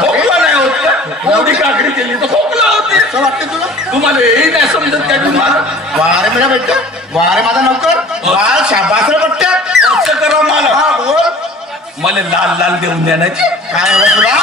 खोकला नाही होत का कोवडी काकडी केली तर खोकला होते असं वाटतं तुला? तुम्हाला हे नाही समजत काय तुम्हाला वारे मेरा बेटा वारे माझा नौकर वार शाबास रे बट्ट्या असं करा मला हा बोल मला लाल लाल देऊन द्यायची काय हवं तुला?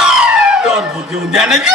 टरबूज देऊन द्यायची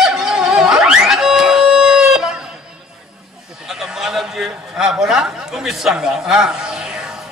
आता मालकजी हा बोला तुम्हीच सांगा हा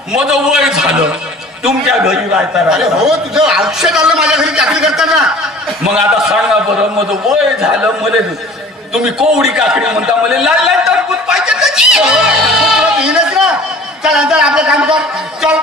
माझं वय झालं तुमच्या घरी राहता अरे राहता हो तुझं आयुष्य चाललं माझ्या घरी चाकरी करताना मग आता सांगा बरं माझं वय झालं मला तुम्ही कोवडी काकडी म्हणता मला लाल लाल टरबूज पाहिजे त्याची. तुला येईलच ना चल अंदर आपले काम कर चल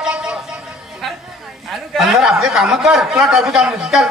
अंदर आपले काम कर तुला टरबूज आणून देतो. चल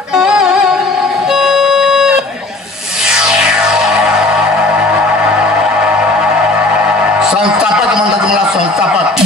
संस्थापक म्हणतात मला संस्थापक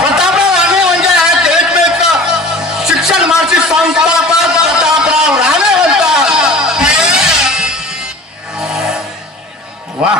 प्रतापराव राणे म्हणजे आहेत एकमेक शिक्षण मार्गची संस्थापक प्रतापराव राणे म्हणतात वा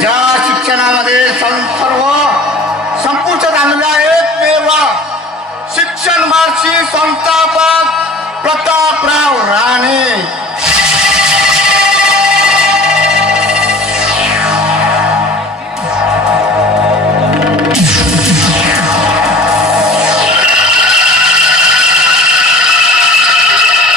ज्या शिक्षणामध्ये सर्व संपुष्टात आणलेला एकमेव शिक्षण मार्गची संस्थापक प्रतापराव राणे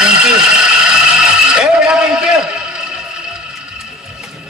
पिंकी ए बेटा पिंकी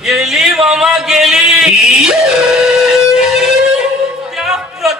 गेली मामा गेली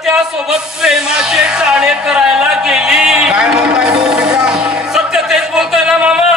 त्यासोबत प्रेमाचे चाळे करायला गेली. काय बोलताय तू विक्रम? सत्य तेच बोलतोय ना मामा.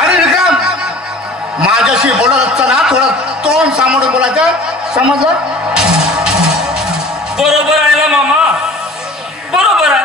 अरे विक्रम माझ्याशी बोलत असताना थोडं तोंड सामोरं बोलायचं समजलं? बरोबर आहे ना मामा बरोबर आहे.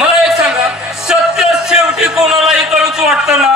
मला एक सांगा सत्य शेवटी कोणालाही कळूच वाटतं ना.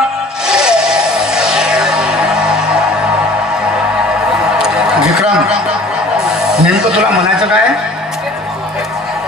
विक्रम नेमकं तुला म्हणायचं काय?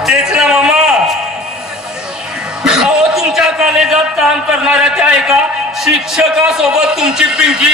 तेच ना मामा. अहो तुमच्या कॉलेजात काम करणाऱ्या त्या एका शिक्षकासोबत तुमची पिंकी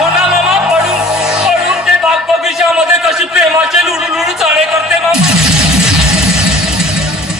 हो ना मामा पडून पडून ते बाग बगीच्यामध्ये कशी प्रेमाचे लुडू लुडू चाळे करते मामा.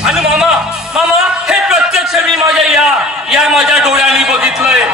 आणि मामा मामा हे प्रत्यक्ष मी माझ्या या माझ्या डोळ्यांनी बघितलंय.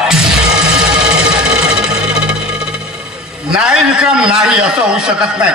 नाही विक्रम नाही असं होऊ शकत नाही.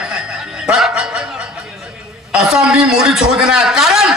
असं मी मोडीच होऊ देणार कारण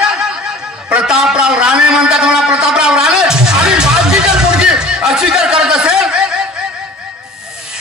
प्रतापराव राणे म्हणतात मला प्रतापराव राणे आणि माझी जर मुलगी अशी जर करत असेल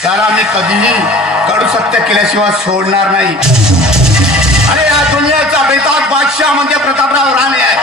त्याला मी कधीही कडू सत्य केल्याशिवाय सोडणार नाही. अरे या दुनियाचा बेताज बादशाह म्हणजे प्रतापराव राणे आहे.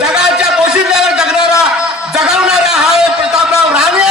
जगाच्या पोशिंद्यावर जगवणारा हा आहे प्रतापराव राणे.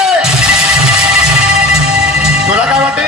तुला काय वाटतं?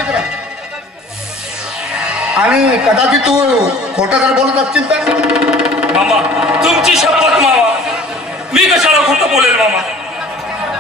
आणि कदाचित तू खोटं जर बोलत असतील तर मामा तुमची शपथ मामा मी कशाला खोटं बोलेल मामा.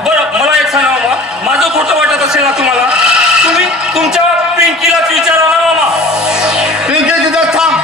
बरं मला एक सांगा मामा माझं खोटं वाटत असेल ना तुम्हाला तुम्ही तुमच्या पिंकीलाच विचारा ना मामा. पिंकी तिथं थांब.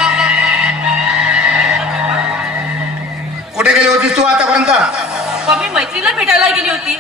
कुठे गेली होतीस तू आतापर्यंत? मी मैत्रीला भेटायला गेली होती.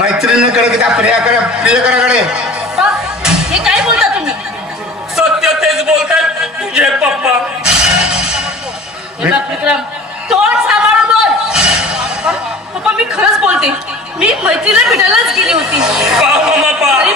मैत्रिणीकडे की त्या प्रियकराकडे? हे काय बोलता तुम्ही? सत्य तेच बोलतायत तुझे पप्पा. विक्रम तोंड सांभाळून बोल. पप्पा मी खरंच बोलते मी मैत्रीला भेटायलाच गेली होती. मामा पा ही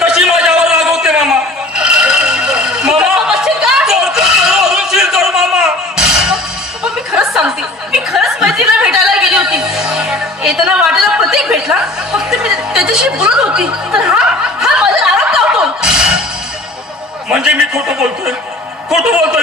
कशी माझ्यावर रागवते मामा. मामा कर मामा. पप्पा मी खरंच सांगते मी खरंच मैत्रीला भेटायला गेली होती. येताना वाटेला प्रतीक भेटला फक्त मी त्याच्याशी बोलत होती तर हा माझा आराम लावतो. म्हणजे मी खोटं बोलतोय मी. खोटं बोलतो.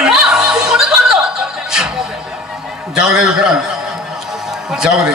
जाऊ दे विक्रम जाऊ दे.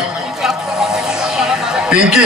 पिंकी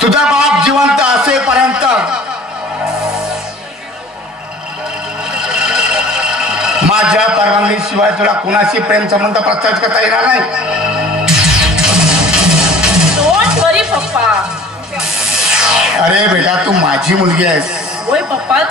तुझा बाप जिवंत असेपर्यंत माझ्या परवानगीशिवाय तुला कुणाशी प्रेम संबंध प्रस्तावित करता येणार नाही. डोंट वरी पप्पा. अरे बेटा तू माझी मुलगी आहेस. होय पप्पा.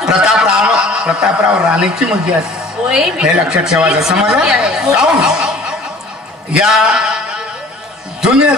प्रतापराव राणेची मुलगी आहेस. होय हे लक्षात ठेवायचं. समजलं? काहून या जुन्या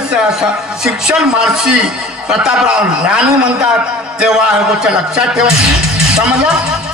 शिक्षण मार्शी प्रतापराव राणे म्हणतात तेव्हा हे गोष्ट लक्षात ठेवायची. समजलं?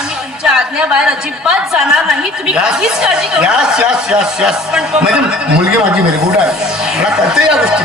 मी तुमच्या आज्ञाबाहेर अजिबात जाणार नाही. तुम्ही काहीच काळजी करू नका. Yes yes yes yes. म्हणजे मुलगी माझी व्हेरी गुड आहे. मला कळते या गोष्टी.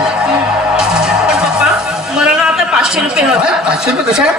पण पप्पा मला ना आता 500 रुपये हवे. 500 रुपये कशाला?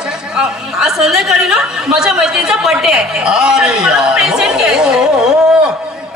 आज संध्याकाळी ना माझ्या मैत्रिणीचा बर्थडे आहे. अरे मला प्रेझेंट घ्यायचं. हो.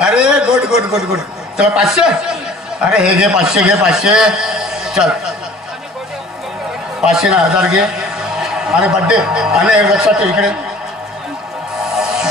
अरे गुड गुड गुड गुड. चला 500. अरे हे घे 500 घे 500. चल 500 ना 1000 घे. आणि बर्थडे आणि लक्षात ठेव इकडे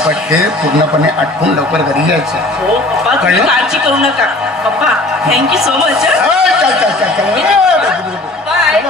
बर्थडे पूर्णपणे आटपून लवकर घरी यायचं. हो पप्पा तुम्ही काळजी करू नका. पप्पा थँक्यू सो मच. चल चल चल चल. बाय.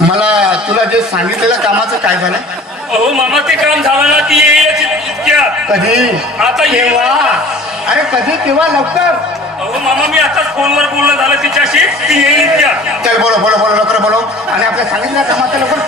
मला तुला जे सांगितलेलं कामाचं काय झालं? अहो मामा ते काम झालं ना ती येईल इतक्यात. कधी? आता केव्हा? अरे कधी केव्हा लवकर. अहो मामा मी आताच फोनवर बोलणं झालं तिच्याशी ती येईल इतक्यात. चल बोलो बोलो बोलो लवकर बोलो. आणि आपल्या सांगितलेल्या कामाचं लवकर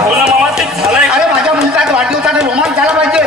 हो ना मामा ते झालंय. अरे माझ्या मुलीचा वाढदिवसाने रोमांच झाला पाहिजे.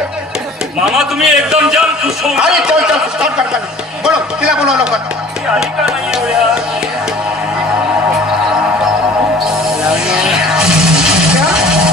मामा तुम्ही एकदम जाम खुश हो. अरे चल चल स्टार्ट करता. बोलो तिला बोलो लवकर. ती आली का नाही एवढ्या?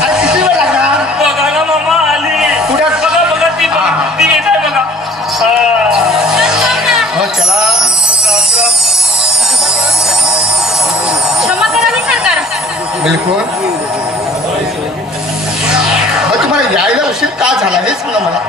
अरे किती वेळ लागणार? बघा ना मामा आली. कुठे? बघा बघा ती ती येत आहे बघा. हो चला. क्षमा करावी सरकार. बिलकुल. तुम्हाला यायला उशीर का झाला हे सांगा मला.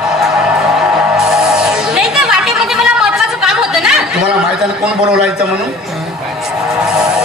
नाही तर वाटेमध्ये मला महत्वाचं काम होतं ना. तुम्हाला माहित आहे कोण बोलवलायचं म्हणून?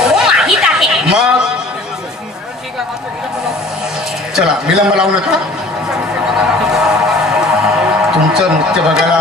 हो माहित आहे. मग चला विलंब लावू नका. तुमचं नृत्य बघायला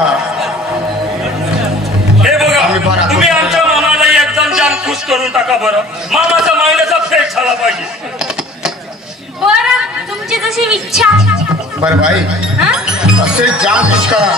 हे बघा तुम्ही आमच्या मामाला एकदम जाम खुश करून टाका बरं. मामाचा महिन्याचा फेट झाला पाहिजे. बरं तुमची जशी इच्छा. बरं भाई असे जाम खुश करा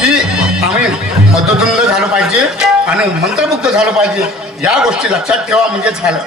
की आम्ही मदतुंद झालं पाहिजे आणि मंत्रमुग्ध झालं पाहिजे. या गोष्टी लक्षात ठेवा म्हणजे झालं.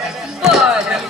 बरं.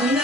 पाहुण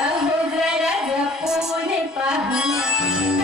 अहो जरा जपून पाहुण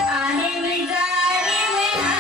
आहे मी दारी म्हणा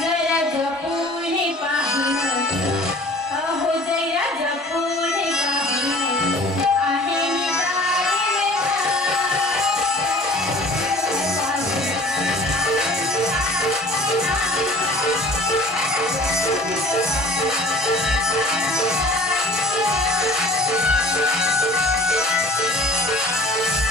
जरा जपून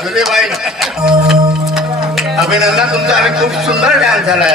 सुरेबाई अभिनंदन तुमचा आणि खूप सुंदर डान्स झालाय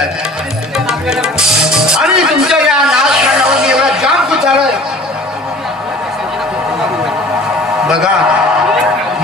आणि तुमच्या या नाच गाण्यावर मी एवढा जाम खुश झालाय. बघा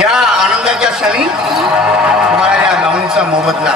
या आनंदाच्या क्षणी तुम्हाला या लावणीचा मोबदला.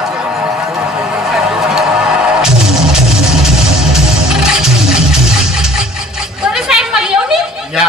या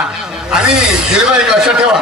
आणि हिरवा एक लक्षात ठेवा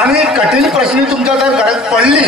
आणि कठीण प्रश्न तुमच्या जर गरज पडली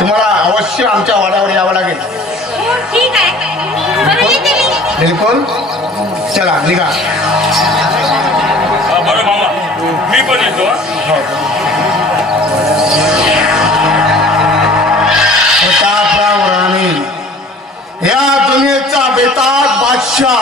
तुम्हाला अवश्य आमच्या वाड्यावर यावं लागेल. ठीक आहे बिलकुल. चला निघा. बरं मामा मी पण येतो. प्रतापराव राणे या दुनियेचा बेताज बादशाह.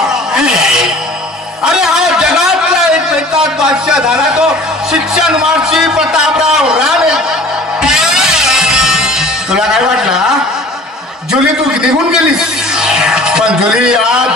अरे हा जगातला एक बेताज बादशाह झाला तो शिक्षण महर्षी प्रतापराव राणे. तुला काय वाटलं जुली तू निघून गेलीस पण जुली आज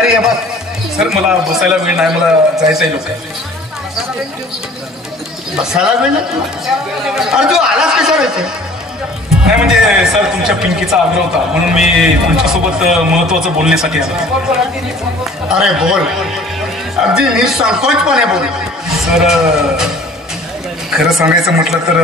अरे बस सर मला बसायला वेळ नाही, मला जायचंय लोक. बसायला वेळ नाही तुला? अरे तू आलास कशाला इथे? नाही म्हणजे सर तुमच्या पिंकीचा आग्रह होता म्हणून मी तुमच्यासोबत महत्वाचं बोलण्यासाठी आलो. अरे बोल, अगदी निसंकोचपणे बोल. सर खरं सांगायचं म्हटलं तर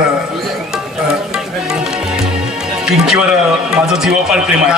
पिंकीवर माझं जीवापाड प्रेम आहे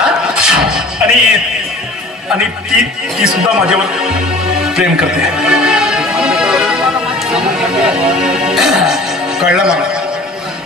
आणि ती सुद्धा माझ्यावर प्रेम करते. कळलं मला.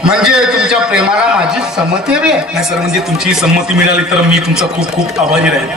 म्हणजे तुमच्या प्रेमाला माझी संमती हवी आहे? नाही सर, म्हणजे तुमची संमती मिळाली तर मी तुमचा खूप खूप आभारी राहील.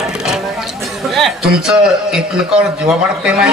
तुमचं एकमेकावर जीवापाड प्रेम आहे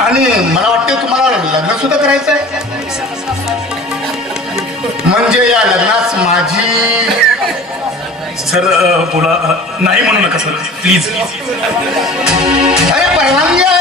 आणि मला वाटतं तुम्हाला लग्न सुद्धा करायचं आहे. म्हणजे या लग्नात माझी सर बोला, नाही म्हणू नका सर प्लीज. अरे परवानगी आहे.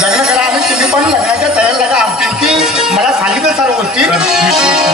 लग्न करा आणि तुम्ही पण लग्नाच्या तयार लागा. पिंकी मला सांगितलं सर्व गोष्टी.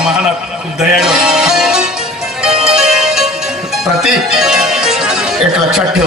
महान खूप दयाळू. प्रतीक एक लक्षात ठेव.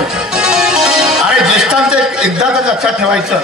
अरे ज्येष्ठांचं एकदाच लक्षात ठेवायचं.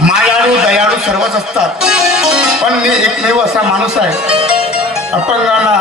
मायाळू दयाळू सर्वच असतात, पण मी एकमेव असा माणूस आहे अपंगांना,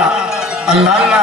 अंधांना,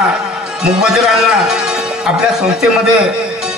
मुबधिरांना आपल्या संस्थेमध्ये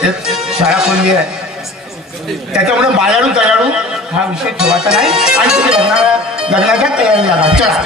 एक शाळा खोलली आहे. त्याच्यामुळे मायाळू दयाळू हा विषय ठेवायचा नाही आणि तुम्ही लग्नाच्या तयारी लागा. चला.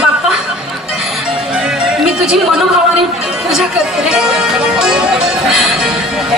बाप्पा, मी तुझी मनोभावाने पूजा करते रे.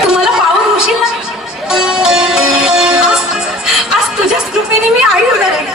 तुम्हाला पाहून होशील ना. आज तुझ्याच कृपेने मी आई होणार आहे.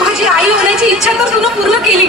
माझी आई होण्याची इच्छा तर तुला पूर्ण केली,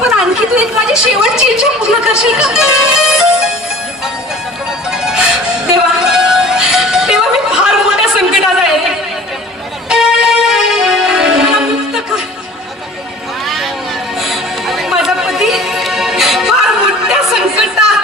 पण आणखी तू एक माझी शेवटची इच्छा पूर्ण करशील का? देवा देवा, मी फार मोठ्या संकटात आहे. मला मुक्त कर. माझा पती फार मोठ्या संकटात.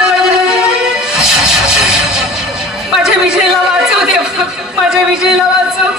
माझ्या विजयला वाचव देवा, माझ्या विजयला वाचव.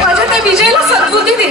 माझ्या त्या विजयला सद्बुद्धी दे.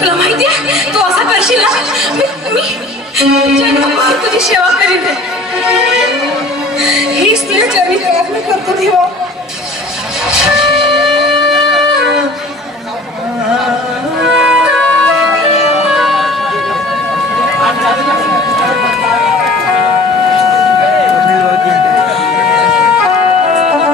तुला माहितीये तू असा करशील ना, मी जन्मभर तुझी सेवा करीन. हीच तुझ्या चरणी प्रार्थना करतो देवा.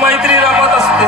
मैत्री रमत असते.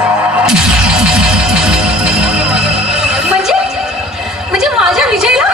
म्हणजे माझ्या विजयला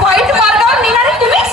वाईट मार्गावर नेणारे तुम्हीच?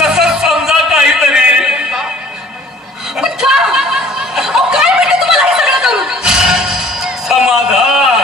तसंच समजा काहीतरी. काय भेटते तुम्हाला हे सगळं करून? समाधान.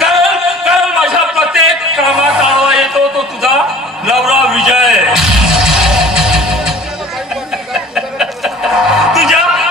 कारण माझ्या प्रत्येक कामात आळवा येतो तो तुझा नवरा विजय.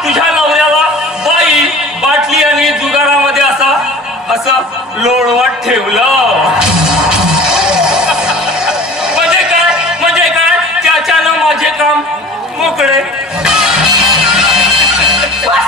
तुझ्या नवऱ्याला बाई बाटली आणि जुगारामध्ये असं लोळवत ठेवलं. म्हणजे काय त्याच्यानं माझे काम मोकळे. बस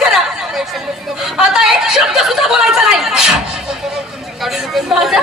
करा. आता एक शब्द सुद्धा बोलायचा नाही. माझ्या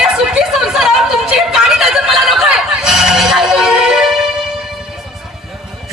या सुखी संसारावर तुमची काळी नजर मला नको आहे.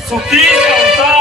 सुखी संसार?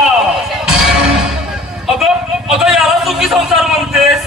अगं याला सुखी संसार म्हणतेस?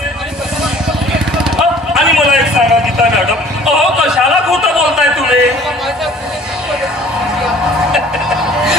मला एक सांगा गीता मॅडम, अहो कशाला खोटं बोलताय तुम्ही?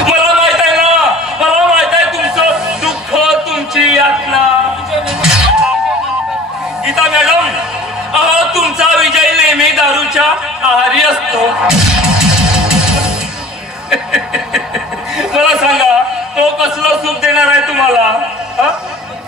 मला माहित आहे ना, मला माहित आहे तुमचं दुःख, तुमची यातना. गीता मॅडम, अहो तुमचा विजय नेहमी दारूच्या आहारी असतो. मला सांगा, तो कसलं सुख देणार आहे तुम्हाला?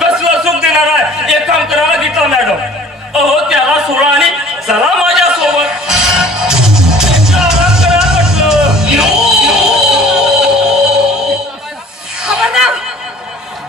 कसलं सुख देणार आहे? एक काम करा गीता मॅडम, अहो त्याला सोडा आणि चला माझ्या सोबत. खबरदार,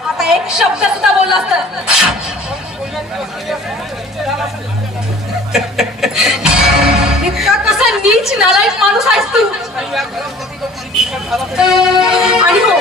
आता एक शब्द सुद्धा बोलला असत. इतका कसा नीच नालायक माणूस आहेस तू. आणि हो,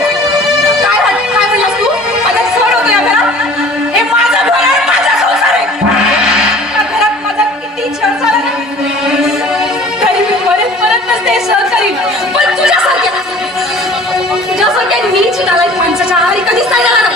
काय म्हणलास तू? माझा सण होतो या घरात. हे माझं घर आहे, माझा संसार आहे. या घरात माझा किती छळ झाला ना, तरी मी परत नसते सहन करीन. पण तुझ्यासारख्या नीच नालायक माणसाच्या आहारी कधीच नाही जाणार.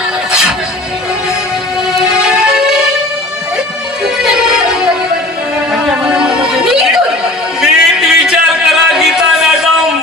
नीट विचार करा गीता मॅडम,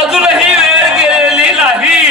अजूनही वेळ गेलेली नाही.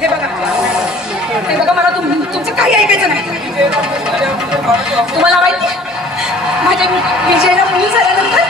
हे बघा, मला तुमचं काही ऐकायचं नाही. तुम्हाला माहिती माझ्या विजयाला मुली झाल्यानंतर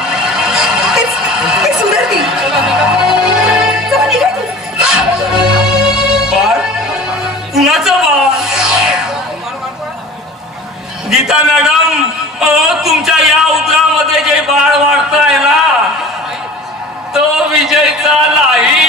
ते सुधारतील. बाळ? कुणाचं बाळ? गीता मॅडम, तुमच्या या उदरामध्ये जे बाळ वाढतंय ना, तो विजयचा नाही.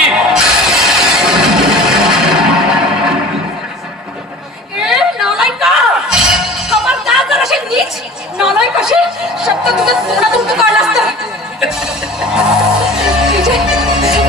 खबरदार, जर असे नीच नालायक असे शब्द तुझ्या तोंडातून तू काढला असतं.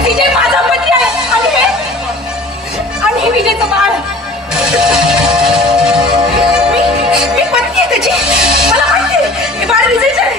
विजय माझा पती आहे आणि हे विजयचं बाळ. मी पत्नी आहे त्याची. मला माहिती हे बाळ विजयचं आहे.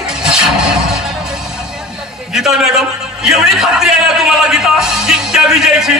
गीता मॅडम, एवढी खात्री आहे ना तुम्हाला गीता की त्या विजयची?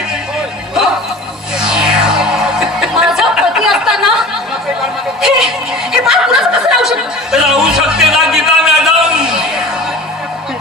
माझा पती असताना हे बाळ कुणाच कसं राहू शकतं? राहू शकते ना गीता मॅडम.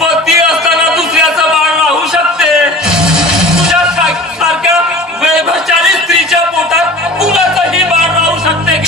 पती असताना दुसऱ्याचं बाळ राहू शकते. तुझ्या सारख्या वैभवशाली स्त्रीच्या पोटात कुणाचंही बाळ राहू शकते.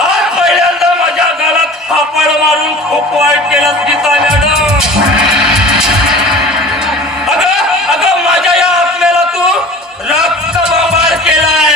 आज पहिल्यांदा माझ्या गालात थापड मारून खूप वाईट केलं गीता मॅडम. अगं माझ्या या आत्म्याला तू रक्तबंबाळ केलाय.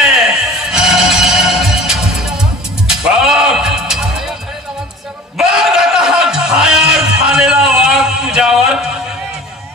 बघ आता हा घायाळ झालेला वाघ तुझ्यावर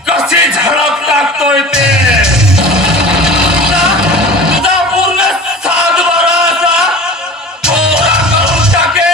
कशी झडप टाकतोय ते. तुझा पूर्ण सातबारा असा कोरा करून टाके.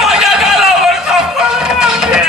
माझ्या गालावर थापड मारते.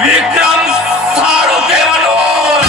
विक्रम साळुंखे म्हणून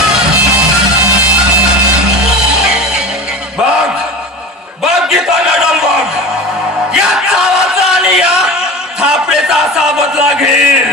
बदला घेईल,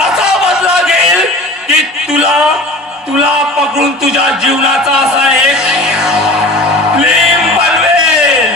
असा बदला घेईल की तुला पकडून तुझ्या जीवनाचा असा एक फ्लेम बनवेल.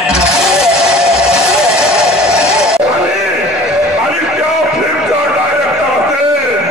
आणि त्या फिल्मचा डायरेक्टर असेल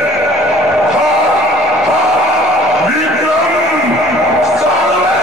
विक्रम साळवे.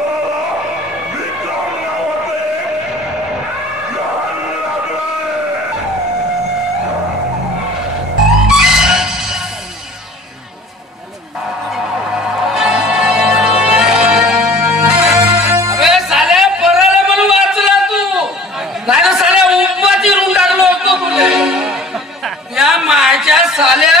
साल्या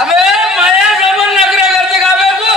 अबे माया जमन नगरा करते का बे तू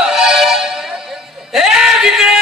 ए तिकडे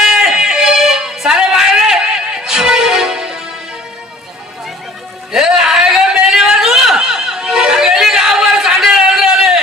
साले बाहेर ए आहे का मेरी बाजू गेली गावभर सांडे राहिले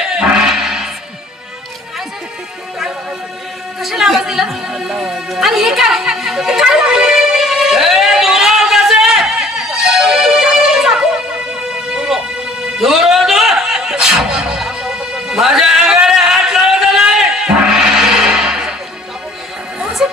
कशाला आवाज दिला आणि हे काय ए दूर हो कसे दूर हो तू माझ्या अंगाला हात लावत नाही.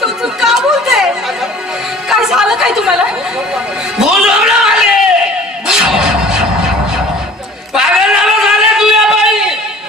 तू का बोलते काय झालं काय तुम्हाला भूल झोपला वाले पागल झाले तुझ्या बाई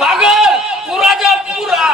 पागल पुराच्या पुरा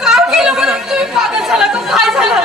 काय केलं म्हणून तुम्ही पागल झाला तो काय झालं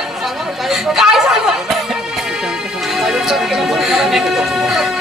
काय झालं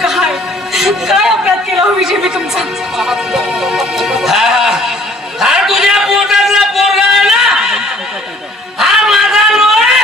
काय अपराध केला हो विजय मी तुमचा हा तुझ्या पोटातला पोरगा आहे ना हा माझा लोय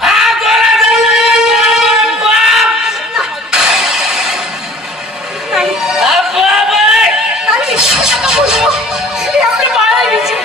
हा कोणाचा बाप नाही हा बाप आहे नाही नका बोलू हे आपले बाळ आहे विजय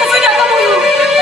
असं नका बोलू हे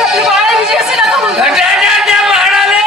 आपले बाळ आहे विजय असं नका बोलू घटाच्या भाडाले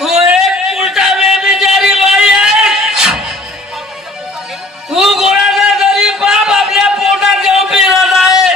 तू एक उलटा बेबिचारी बाई आहे. तू कोणाचा तरी बाप आपल्या पोटात घेऊन फिरत आहे.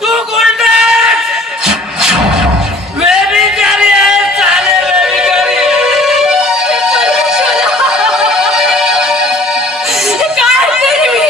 तू कोणता बेबिचारी आहे चाले बेबिचारी काय तरी मी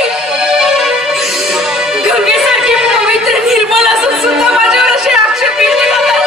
गंगेसारखी पवित्र निर्मल असून सुद्धा माझ्यावर असे आक्षेप केले जातात.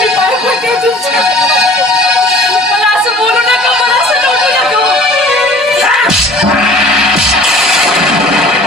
मी पाय पडते तुमच्या मला असं बोलू नका मला असं नोटू नका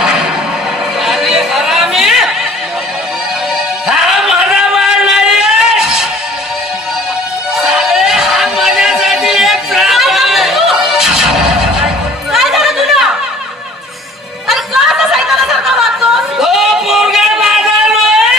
अरे हरामी हा माझा बाळ नाहीये. साले हा माझ्यासाठी एक श्राप आहे. काय झालं तुला अरे का असं सैतानासारखा वागतोस तो पोरगा माझा लोय.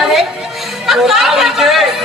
अरे काय करतोस?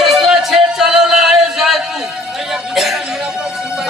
कसला छेड चालवला आहे साहेब तू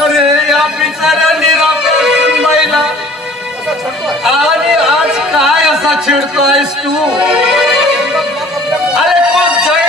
अरे या बिचाऱ्या निरापराध सुनबाईला आणि आज काय असा छेडतोयस तू? अरे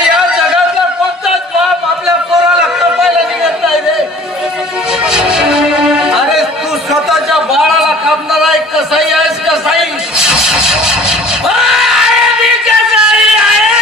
या जगातला कोणताच बाप आपल्या पोराला कापायला निघत नाही रे. अरे तू स्वतःच्या बाळाला कापणारा एक कसाई आहेस कसाई. अरे मी कसाई आहे.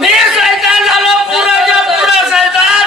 मी सैतान झालो पुराच्या पुरा सैतान.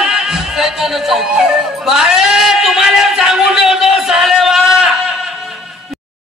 बाहेर तुम्हाला सांगून ठेवतो सालेवा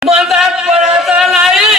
मधात पडायचा नाही.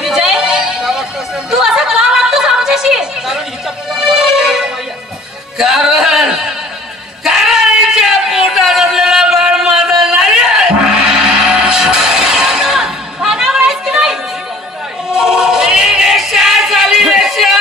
विजय तू असं का वागतोस आमच्याशी कारण हिच्या पोटात असलेला बाळ माझा नाही आहे. भानावर आहेस की नाही ही रेषा झाली रेषा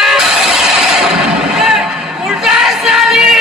उलटा झाली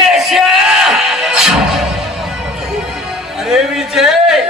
रेषा. अरे विजय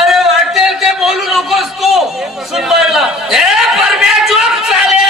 अरे वाटेल ते बोलू नकोस तू सुनबाईला. हे परम्या चोप चाले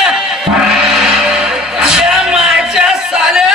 तुझ्या माच्या साल्या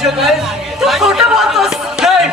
मनुष्य काय तू खोटं बोलतोस. नाही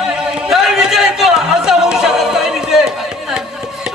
नाही विजय, तो असा होऊ शकत नाही विजय.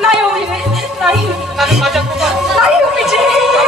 नाही हो विजय, नाही नाही हो विजय,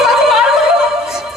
माझं बाळ,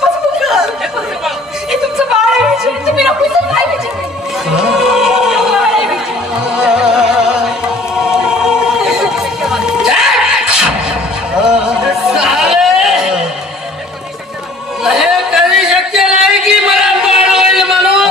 माझं मुलगा. हे तुमचं बाळ आहे विजय, तुम्ही नको काय विजय. बाळ आहे विजय. हे कधी शक्य नाही की मला बाळ होईल म्हणून.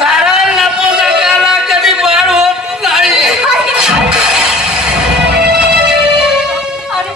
कारण नपुंसकाला कधी बाळ होत नाही. अरे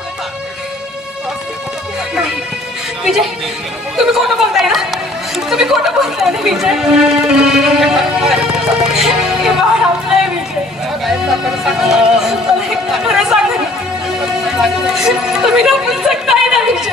नाही विजय, तुम्ही खोटं बोलताय ना, तुम्ही खोटं बोलताय ना विजय. हे बाळ आपलं आहे विजय. खरं सांगा ना, तुम्ही नपुंसक नाही ना विजय.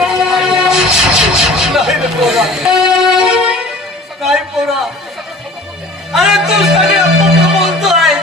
नाही पोरा, नाही पोरा. अरे तू सगळं खोटं बोलतोय.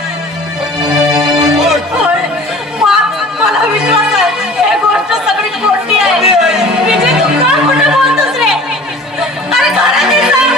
होय, मला विश्वास आहे हे गोष्ट सगळी खोटी आहे. विजय तू का खोटं बोलतोस रे? अरे खरं ते सांग,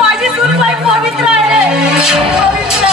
माझी सुनबाई पवित्र आहे रे, पवित्र,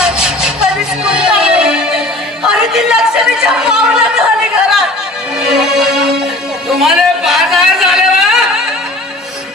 कधीच कुठला नाही. अरे ती लक्ष्मीच्या पावलात झाली घरात. तुम्हाला 5 झाले वा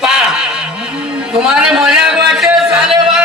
पा, तुम्हाला मजाक वाटते झाले वा,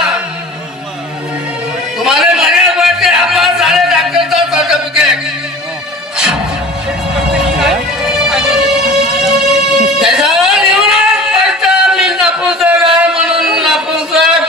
तुम्हाला मजाक वाटते. आपण झाले डॉक्टरचा सर्टिफिकेट त्याच्यावर येऊनच पडतं मी नपुंसक आहे म्हणून. नपुंसक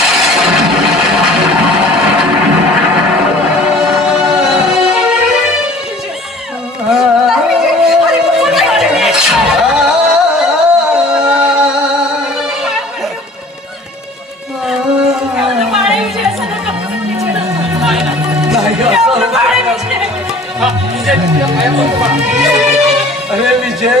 अरे विजय,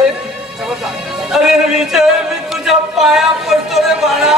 अरे विजय, मी तुझ्या पाया पडतो रे बाळा.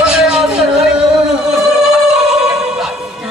अरे असं नाही करू नकोस.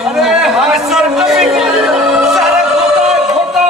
अरे हा सर्टिफिकेट सारा खोटा.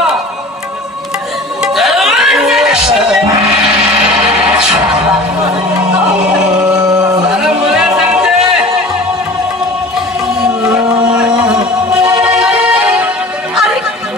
अरे मला सांगते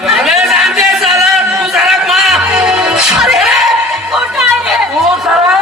अरे सांगते साला तू सारा मा. अरे खोटं आहे. तू सारा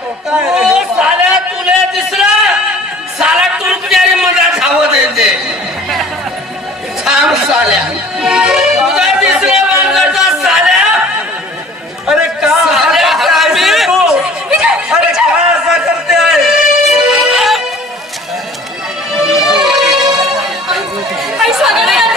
खोटा आहे. ओ साल्या तुला दिसलं साला तुरप्यारी मधात धावत येते. थांब साल्या, तुझा दिसलं वांगडचा साल्या. अरे का साल्या हरामी. अरे का असा करते आहे? काही सांगा नाही आलं.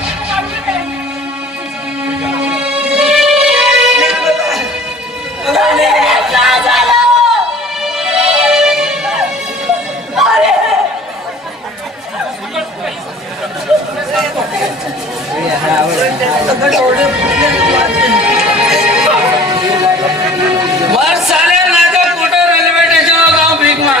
वर साल्या नाका कुठं रेल्वे स्टेशनवर जाऊन भीक माग.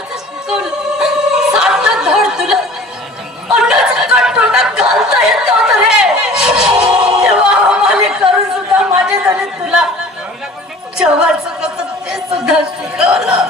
लहानपणाचं शिकवलं, सातलं धड तुला अन्नाचं कट तोंडात घालता येत नव्हतं रे. तेव्हा आम्हाला करून सुद्धा माझे झाले तुला जेवायचं कसं ते सुद्धा शिकवलं.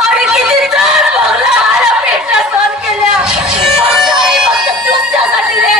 आणि किती तर बघला आला पेटा सहन केल्या फक्त तुमच्यासाठी रे.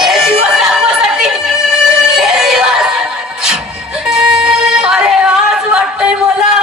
हे दिवस दाखवासाठी, हे दिवस. अरे आज वाटतंय मला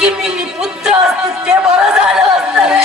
की मी पुत्र असते ते बरं झालं असतं रे.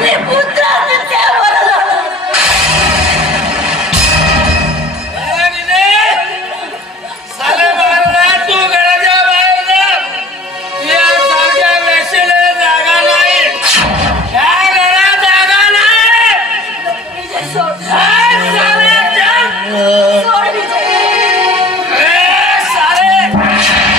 मी पुत्र असते ते बरं झालं.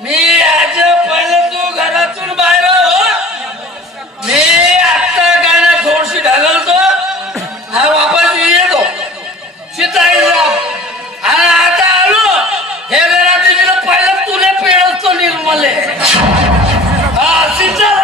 मी आज पहिलं तू घरातून बाहेर हो. मी आत्ता गाणं थोडीशी ढकलतो, हा वापस येतो शिताईला. आणि आता आलो हे घरात तिला पहिलं तुला पेळतो निर्मले. हा सीता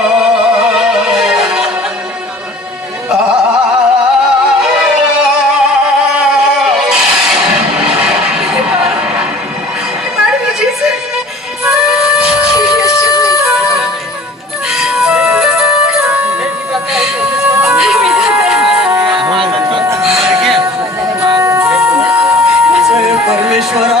परमेश्वरा,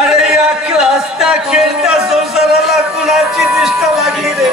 अरे या हसत्या खेळत्या संसाराला कुणाची दिष्ट लागली रे.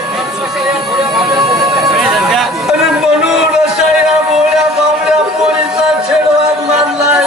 आणि म्हणून अशा या बोळ्या बावड्या पोळीचा छेडवाद मानलाय.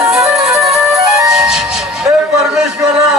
हे परमेश्वरा,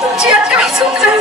तुमची आज काय चूक नाही.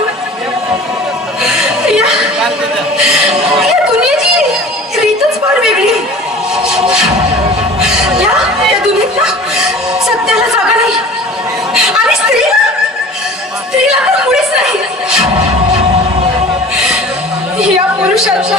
या दुनियेची रीतच फार वेगळी. या दुनियेतला सत्याला जागा नाही आणि स्त्रीला तर मुळीच नाही. या पुरुषांचा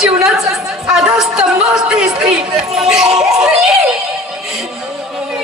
जीवनाचा आधारस्तंभ असते स्त्री.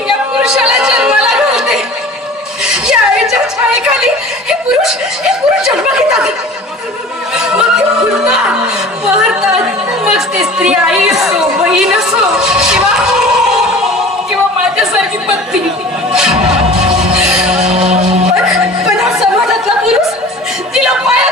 या पुरुषाला जन्माला घालते. या आईच्या छायेखाली हे पुरुष जन्म घेतात. मग ते फुलतात, बहरतात. मग ते स्त्री आई असो, बहीण असो किंवा माझ्यासारखी पत्नी. पण हा समाजातला पुरुष तिला पाया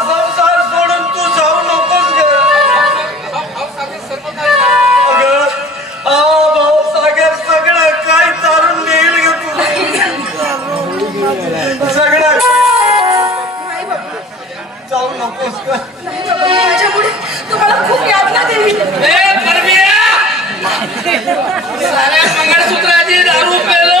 साऱ्या मंगळसूत्राची दारू पेलो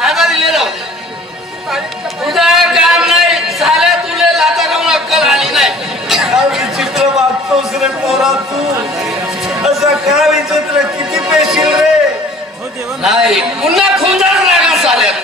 आता दिलेलो तुझा काम नाही साऱ्या तुले लाता खाऊन अक्कल आली नाही काय विचित्र वागतोस रे पोरा तू असं काय विचित्र किती पेशील रे नाही पुन्हा खुंजाच लागा साल्यात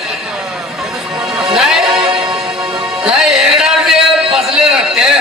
नाही नाही एकदा ते बसले रट्टे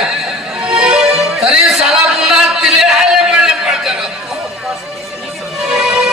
तरी साला पुन्हा तिले आले पडले पडकर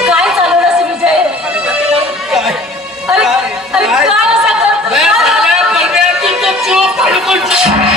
काय चालवलं असं विजय अरे अरे काय असं करतो मैं साला परब्या तू तो चूप बिलकुल चूप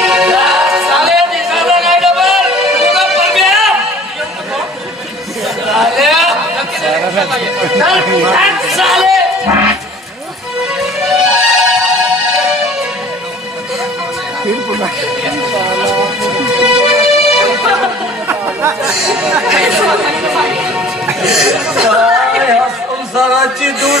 संसाराची दूर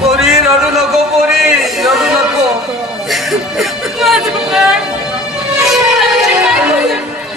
पोरी रडू नको पोरी रडू नको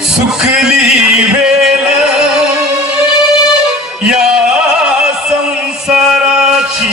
सुखली वेल या संसाराची